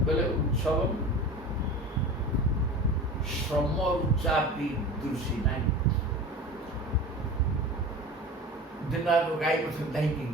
ବୋଲେ ଉତ୍ସବ ସମରୁଚାପି ଦୃଷି ନାହିଁ। ଦିନ ଗାଈ ପଛରେ ଧାଇକି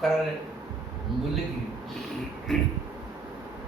ଖରାରେ ବୁଲିକି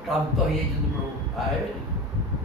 କ୍ଳାନ୍ତ ହେଇଯାଇଛନ୍ତି ପ୍ରଭୁ। ଆଏବେନି,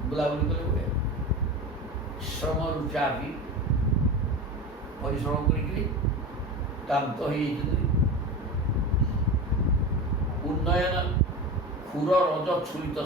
ବୁଲାବୁଲି କଲେ ହୁଏ। ସମରୁଚାପି ପରିଶ୍ରମ କରିକିରି କ୍ଳାନ୍ତ ହେଇଯାଇଛନ୍ତି। ଉନ୍ନୟନ ଖୁର ରଜ ଛୁରିତ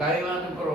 ଗାଈମାନଙ୍କର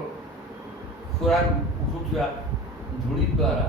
ଖୁରାରୁ ଉଠୁଥିବା ଧୂଳି ଦ୍ୱାରା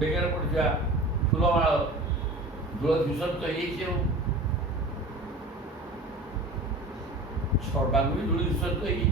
ବେଗରେ ପଡ଼ିଥିବା ଫୁଲମାଳ ଧୂଳ ଦୂଷିତ ହେଇଯାଇଛି ଏବଂ ସର୍ବାଙ୍ଗ ବି ଧୂଳି ଦୂଷିତ ହେଇଯାଇଛି।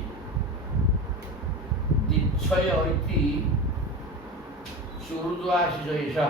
ଦିଚ୍ଛୟ ଐତି ସୁହୃଦ ଆଶିଷ ଏଷା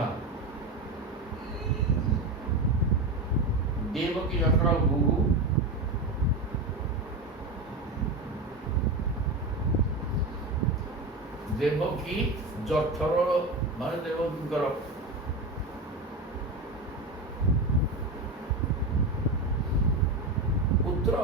ଦେବକୀ ଜଠର ଭୂ ଦେବକୀ ଜଠର ମାନେ ଦେବକୀଙ୍କର ପୁତ୍ର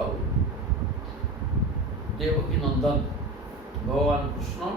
ଦେବକୀ ନନ୍ଦନ ଭଗବାନ କୃଷ୍ଣ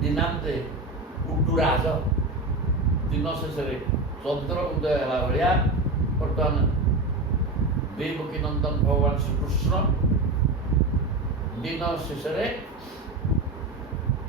ଦିନାନ୍ତେ ଉଡୁରାଜ ଦିନ ଶେଷରେ ଚନ୍ଦ୍ର ଉଦୟ ହେଲା ଭଳିଆ ବର୍ତ୍ତମାନ ଦେବକୀ ନନ୍ଦନ ଭଗବାନ ଶ୍ରୀକୃଷ୍ଣ ଦିନ ଶେଷରେ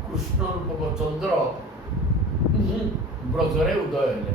କୃଷ୍ଣ ରୂପକ ଚନ୍ଦ୍ର ବ୍ରଜରେ ଉଦୟ ହେଲେ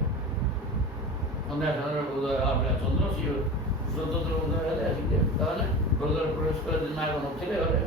ସନ୍ଧ୍ୟା ସମୟରେ ଉଦୟ ହେଲା ଭଳିଆ ଚନ୍ଦ୍ର ସିଏ କୃଷ୍ଣଚନ୍ଦ୍ର ଉଦୟ ହେଲେ ଆସିଲେ ତାମାନେ ବ୍ରଜରେ ପ୍ରବେଶ କଲେ ଦିନାକ ନଥିଲେ ଘରେ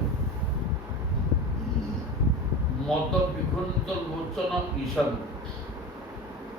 ମଦ ବିଘୁନିତ ଲୋଚନ ଈଶନ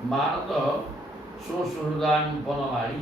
ମାନଦ ସୁହୃଦାନ୍ ବନମାଳୀ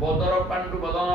ବଦର ପାଣ୍ଡୁ ବଦନ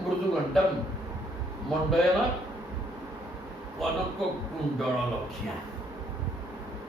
ମୃଦୁଘଣ୍ଟମ ମଣ୍ଡୟନ କନକ କୁଣ୍ଡଳ ଲକ୍ଷ୍ୟା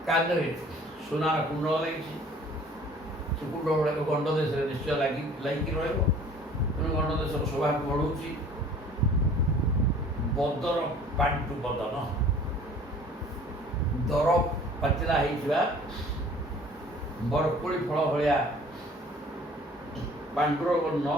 କାନରେ ସୁନାର କୁଣ୍ଡଳ ଲାଗିଛି ସେ କୁଣ୍ଡଳ ଗୁଡ଼ାକ ଗଣ୍ଡ ଦେଶରେ ନିଶ୍ଚୟ ଲାଗିକି ରହିବ ତେଣୁ ଗଣ୍ଡ ଦେଶର ଶୋଭାକୁ ବଢ଼ଉଛି ବଦର ପାଣ୍ଡୁ ବଦନ ଦର ପାଚିଲା ହେଇଥିବା ବରକୋଳି ଫଳ ଭଳିଆ ପାଣ୍ଡୁର ବର୍ଣ୍ଣ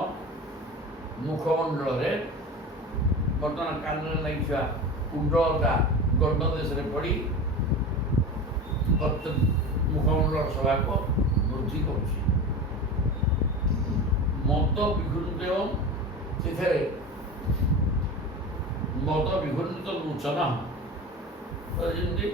ମୁଖମଣ୍ଡଳରେ ବର୍ତ୍ତମାନ କାନରେ ଲାଗିଥିବା କୁଣ୍ଡଳଟା ଗଣ୍ଡ ଦେଶରେ ପଡ଼ି ମୁଖମଣ୍ଡଳର ଶୋଭାକୁ ବୃଦ୍ଧି କରୁଛି ମଦ ବିଘୁନିତ ସେଥିରେ ମଦ ବିଘୁନିତ ଲୋଚନ ଯେମିତି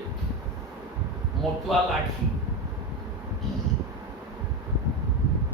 ମତୁଆଲ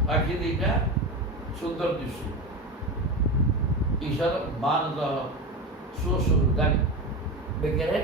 ଆଖି ଦୁଇଟା ସୁନ୍ଦର ଦିଶୁ ଈଶ୍ୱର ମାନଦ ସୁହୃଦାନ ବେକରେ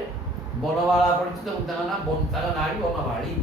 ବନମାଳା ପଡ଼ିଛି ତ ତାଙ୍କ ନାଁ ତାଙ୍କ ନାଁ ବନମାଳୀ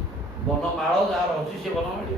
ବନମାଳ ଯାହାର ଅଛି ସେ ବନମାଳୀ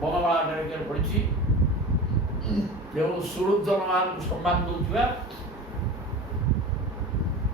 ବନମାଳାଟା ବେକରେ ପଡ଼ିଛି ତେଣୁ ସୁହୃଦମାନଙ୍କୁ ସମ୍ମାନ ଦେଉଥିବା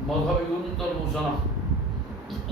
ମଧ ବିଘୁନିତ ଲୋଚନ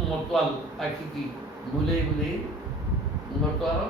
ମତୁଆଲ ଆଖିକି ବୁଲେଇ ବୁଲେଇ ବର୍ତ୍ତମାନ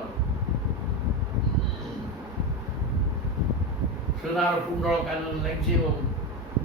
ସୁନାର କୁଣ୍ଡଳ କାନରେ ଲାଗିଛି ଏବଂ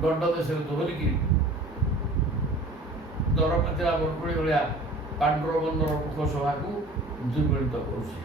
ଗଣ୍ଡ ଦେଶରେ ଧରିକି ଦର ପାଚିଲା ବରକୋଳି ଭଳିଆ ପାଣ୍ଡୁର ବନ୍ଦର ମୁଖ ସଭାକୁ ଦୁର୍ଗଣିତ କରୁଛି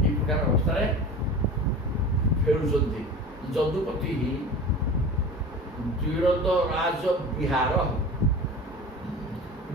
এই প্রকার অবস্থায় ফেরুଛନ୍ତି যদুপতি দ্বিরদ রাজ বিহার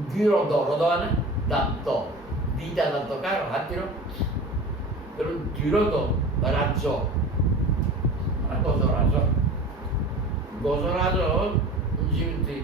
দ্বিরদ হ্রদ মানে দাନ୍ତ ଦୁଇଟା ଦାନ୍ତ କାହାର ହାତୀର ତେଣୁ ଦ୍ୱିରଦ ରାଜ ମାନେ ଗଜରାଜ ଯେମିତି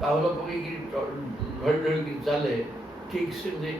ପାହୁଲ ପକେଇକିରି ଢଳି ଢଳିକିରି ଚାଲେ ଠିକ୍ ସେମିତି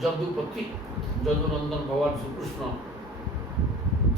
ଯଦୁପତି ଯଦୁନନ୍ଦନ ଭଗବାନ ଶ୍ରୀକୃଷ୍ଣ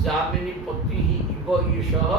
ଯାମିନୀ ପତି ହିଁ ଇବ ଈଶଃ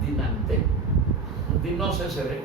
ଦିନାନ୍ତେ ଦିନ ଶେଷରେ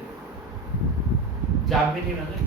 ଯାମିନୀ ମାନେ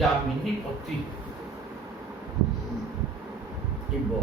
ଯାମିନୀ ପତି ଇବ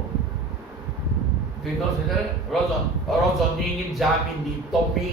ଦିନ ଶେଷରେ ରଜନୀ ଯାମିନୀ ତମି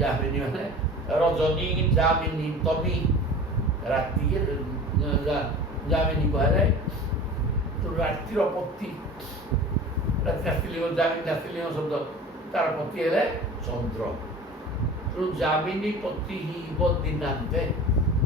ଯାମିନୀ ମାନେ ରଜନୀ ଯାମିନୀ ତମି ରାତିକେ ଯାମିନୀ କୁହାଯାଏ ରାତିର ପତି ରାତି ଆସିଲିଙ୍ଗ ଯାମିନୀ ଆସିଲିଙ୍ଗ ଶବ୍ଦ ତାର ପତି ହେଲେ ଚନ୍ଦ୍ର ତେଣୁ ଯାମିନୀ ପତି ହିଁ ଇବ ଦିନାନ୍ତେ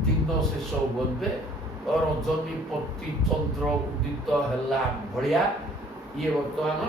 ଦିନ ଶେଷ ହୁଅନ୍ତେ ରଜନୀ ପତି ଚନ୍ଦ୍ର ଉଦିତ ହେଲା ଭଳିଆ ଇଏ ବର୍ତ୍ତମାନ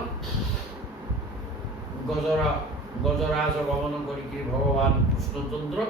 ଗଜରାଜ ଗମନ କରିକି ଭଗବାନ କୃଷ୍ଣଚନ୍ଦ୍ର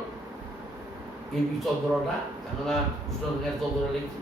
ଇଏ ବି ଚନ୍ଦ୍ର ନା ତାଙ୍କ ନାଁ କୃଷ୍ଣ ଚନ୍ଦ୍ର ଲେଖିଛି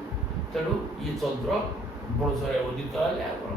ତେଣୁ ଇଏ ଚନ୍ଦ୍ର ବର୍ଷରେ ଉଦିତ ହେଲେ ଆପଣ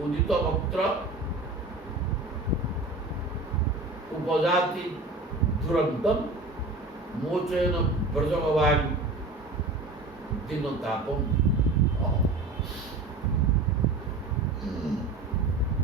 ଉଦିତ ବକ୍ତ୍ର ଉପଜାତି ଦୁରନ୍ତମ ମୋଚୟନ ବ୍ରଜଭବାନ ଦିନ ତାପମ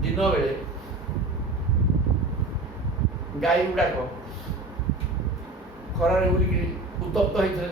ଦିନ ବେଳେ ଗାଈ ଗୁଡ଼ାକ ଖରାରେ ବୁଲିକି ଉତ୍ତପ୍ତ ହେଇଥିଲେ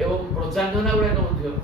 ଏବଂ ବ୍ରଜାଙ୍ଗନା ଗୁଡ଼ାକ ମଧ୍ୟ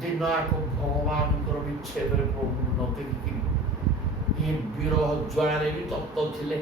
ଦିନ ଆକ ଭଗବାନଙ୍କର ବିଚ୍ଛେଦରେ ପ୍ରଭୁ ନ ଦେଖିକିରି ଏ ବିରହ ଜ୍ୱାଳାରେ ବି ତପ୍ତ ଥିଲେ।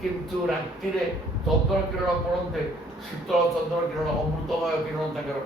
କିନ୍ତୁ ରାତିରେ ଚନ୍ଦ୍ର କିରଣ ପଡ଼ନ୍ତେ, ଶୀତଳ ଚନ୍ଦ୍ର କିରଣ, ଅମୃତମୟ କିରଣ ତାଙ୍କର,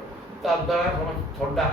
ତା ଦ୍ୱାରା ସମସ୍ତେ ଥଣ୍ଡା,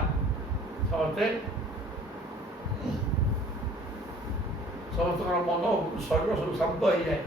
ସମସ୍ତଙ୍କର ମନ ଶରୀର ସବୁ ଶାନ୍ତ ହେଇଯାଏ,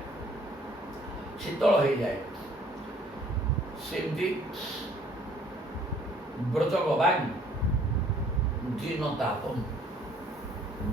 ଶୀତଳ ହେଇଯାଏ। ସେମିତି ବ୍ରଜ ଗବାଙ୍ଗୀ ଦିନ ତାପମ,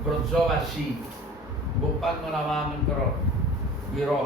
ବ୍ରଜବାସୀ ଗୋପାଙ୍ଗନା ମାନଙ୍କର ବିରହ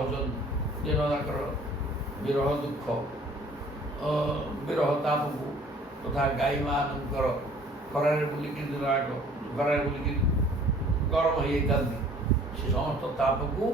ଦିନ ତାଙ୍କର ବିରହ ଦୁଃଖ, ବିରହ ତାପକୁ ତଥା ଗାଈମାନଙ୍କର ଖରାରେ ବୁଲିକି ଖରାରେ ବୁଲିକି ଗରମ ହେଇଯାଇଥାନ୍ତି, ସେ ସମସ୍ତ ତାପକୁ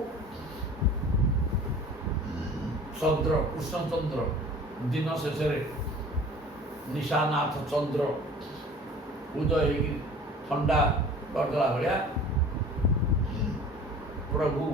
ଚନ୍ଦ୍ର, କୃଷ୍ଣଚନ୍ଦ୍ର ଦିନ ଶେଷରେ ନିଶାନାଥ ଚନ୍ଦ୍ର ଉଦୟ ହେଇକି ଥଣ୍ଡା କରିଦେଲା ଭଳିଆ ପ୍ରଭୁ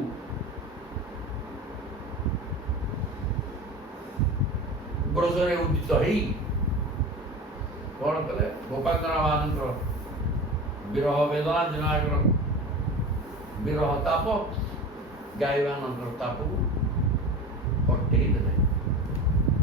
ବ୍ରଜରେ ଉଦିତ ହେଇ କ'ଣ କଲେ, ଗୋପାଙ୍ଗନା ମାନଙ୍କର ବିରହ ବେଦନା ଦିନଙ୍କର ବିରହ ତାପ, ଗାଈମାନଙ୍କର ତାପକୁ ହଟେଇ ଦେଲେ,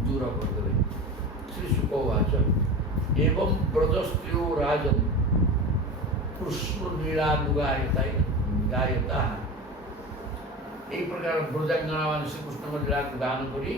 ଦୂର କରିଦେଲେ। ଶ୍ରୀ ଶୁକ ଉବାଚ ଏବଂ ବ୍ରଜସ୍ତ୍ରୀୟ ରାଜନ୍ କୃଷ୍ଣ ଲୀଳାନୁଗାୟତା। এই প্রকার ব্রজাঙ্গনা মানে শ্রীকৃষ্ণଙ୍କ ଲୀଳାକୁ ଗାନ କରି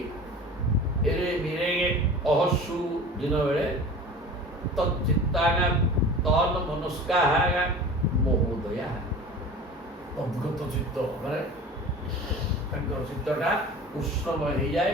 ଏରେ ମିରେ ଅହସୁ ଦିନ ବେଳେ ତଚ୍ଚିତ୍ତାଙ୍ଗା ତନ ମନସ୍କାହା ମହୋଦୟା, ଅଦ୍ଭୁତ ଚିତ୍ତ, ମାନେ ତାଙ୍କର ଚିତ୍ତଟା କୃଷ୍ଣମୟ ହେଇଯାଏ।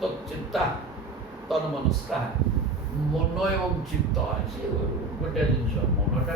ତଚ୍ଚିତ୍ତା ତନ ମନସ୍କାହା, ମନ ଏବଂ ଚିତ୍ତ ସେ ଗୋଟେ ଜିନିଷ, ମନଟା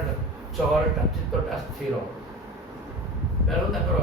ଚହରଟା, ଚିତ୍ତଟା ସ୍ଥିର। ତେଣୁ ତାଙ୍କର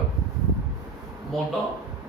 ମନ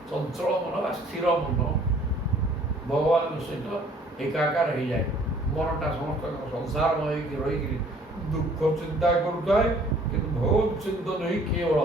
ଚଞ୍ଚଳ ମନ ବା ସ୍ଥିର ମନ ଭଗବାନଙ୍କ ସହିତ ଏକାକାର ହେଇଯାଏ। ମନଟା ସମସ୍ତଙ୍କ ସଂସାରମୟ ହେଇକି ରହିକିରି ଦୁଃଖ ଚିନ୍ତା କରୁଥାଏ, କିନ୍ତୁ ଭଗବତ ଚିନ୍ତନ ହିଁ କେବଳ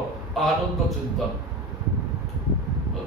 ଆନନ୍ଦ ଚିନ୍ତନ।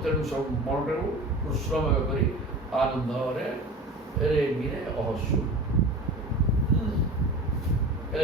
ତେଣୁ ସବୁ ମନଟାକୁ କୃଷ୍ଣମୟ କରି ଆନନ୍ଦରେ ରେମିରେ ଅହସୁ।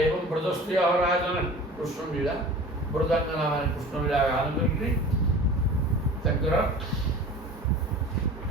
ଏବଂ ବ୍ରଜସ୍ତ୍ରୀ ରାଜନ କୃଷ୍ଣ ଲୀଳା, ବ୍ରଜାଙ୍ଗନା ମାନେ କୃଷ୍ଣ ଲୀଳା ଗାନ କରିକିରି ତାଙ୍କର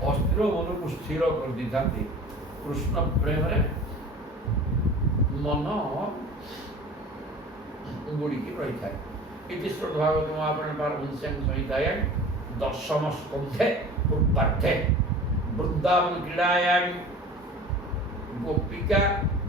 ଅସ୍ଥିର ମନକୁ ସ୍ଥିର କରିଦେଇଥାନ୍ତି। କୃଷ୍ଣ ପ୍ରେମରେ ମନ ବୁଡ଼ିକି ରହିଥାଏ। ଇତି ଶ୍ରୀମଦ୍ ଭାଗବତ ମହାପୁରାଣେ ପାରମହଂସ୍ୟାଂ ସଂହିତାୟାଂ ଦଶମ ସ୍କନ୍ଧେ ପୂର୍ବାର୍ଦ୍ଧେ ବୃନ୍ଦାବନ କ୍ରୀଡ଼ାୟାଂ ଗୋପିକା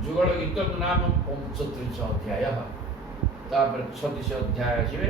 ଯୁଗଳ ଗୀତ ନାମ 35 ଅଧ୍ୟାୟ। ତାପରେ 36 ଅଧ୍ୟାୟ ଆସିବେ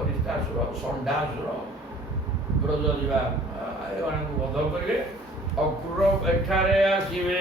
ଅରିଷ୍ଟାସୁର, ଷଣ୍ଢାସୁର, ବ୍ରଜ ଯିବା ଏମାନଙ୍କୁ ବଧ କରିବେ। ଅକ୍ରୂର ଏଠାରେ ଆସିବେ,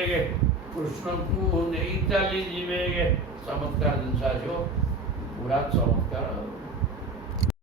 କୃଷ୍ଣଙ୍କୁ ନେଇ ଚାଲି ଯିବେ। ଚମତ୍କାର ଜିନିଷ ଆସିବ, ପୁରା ଚମତ୍କାର।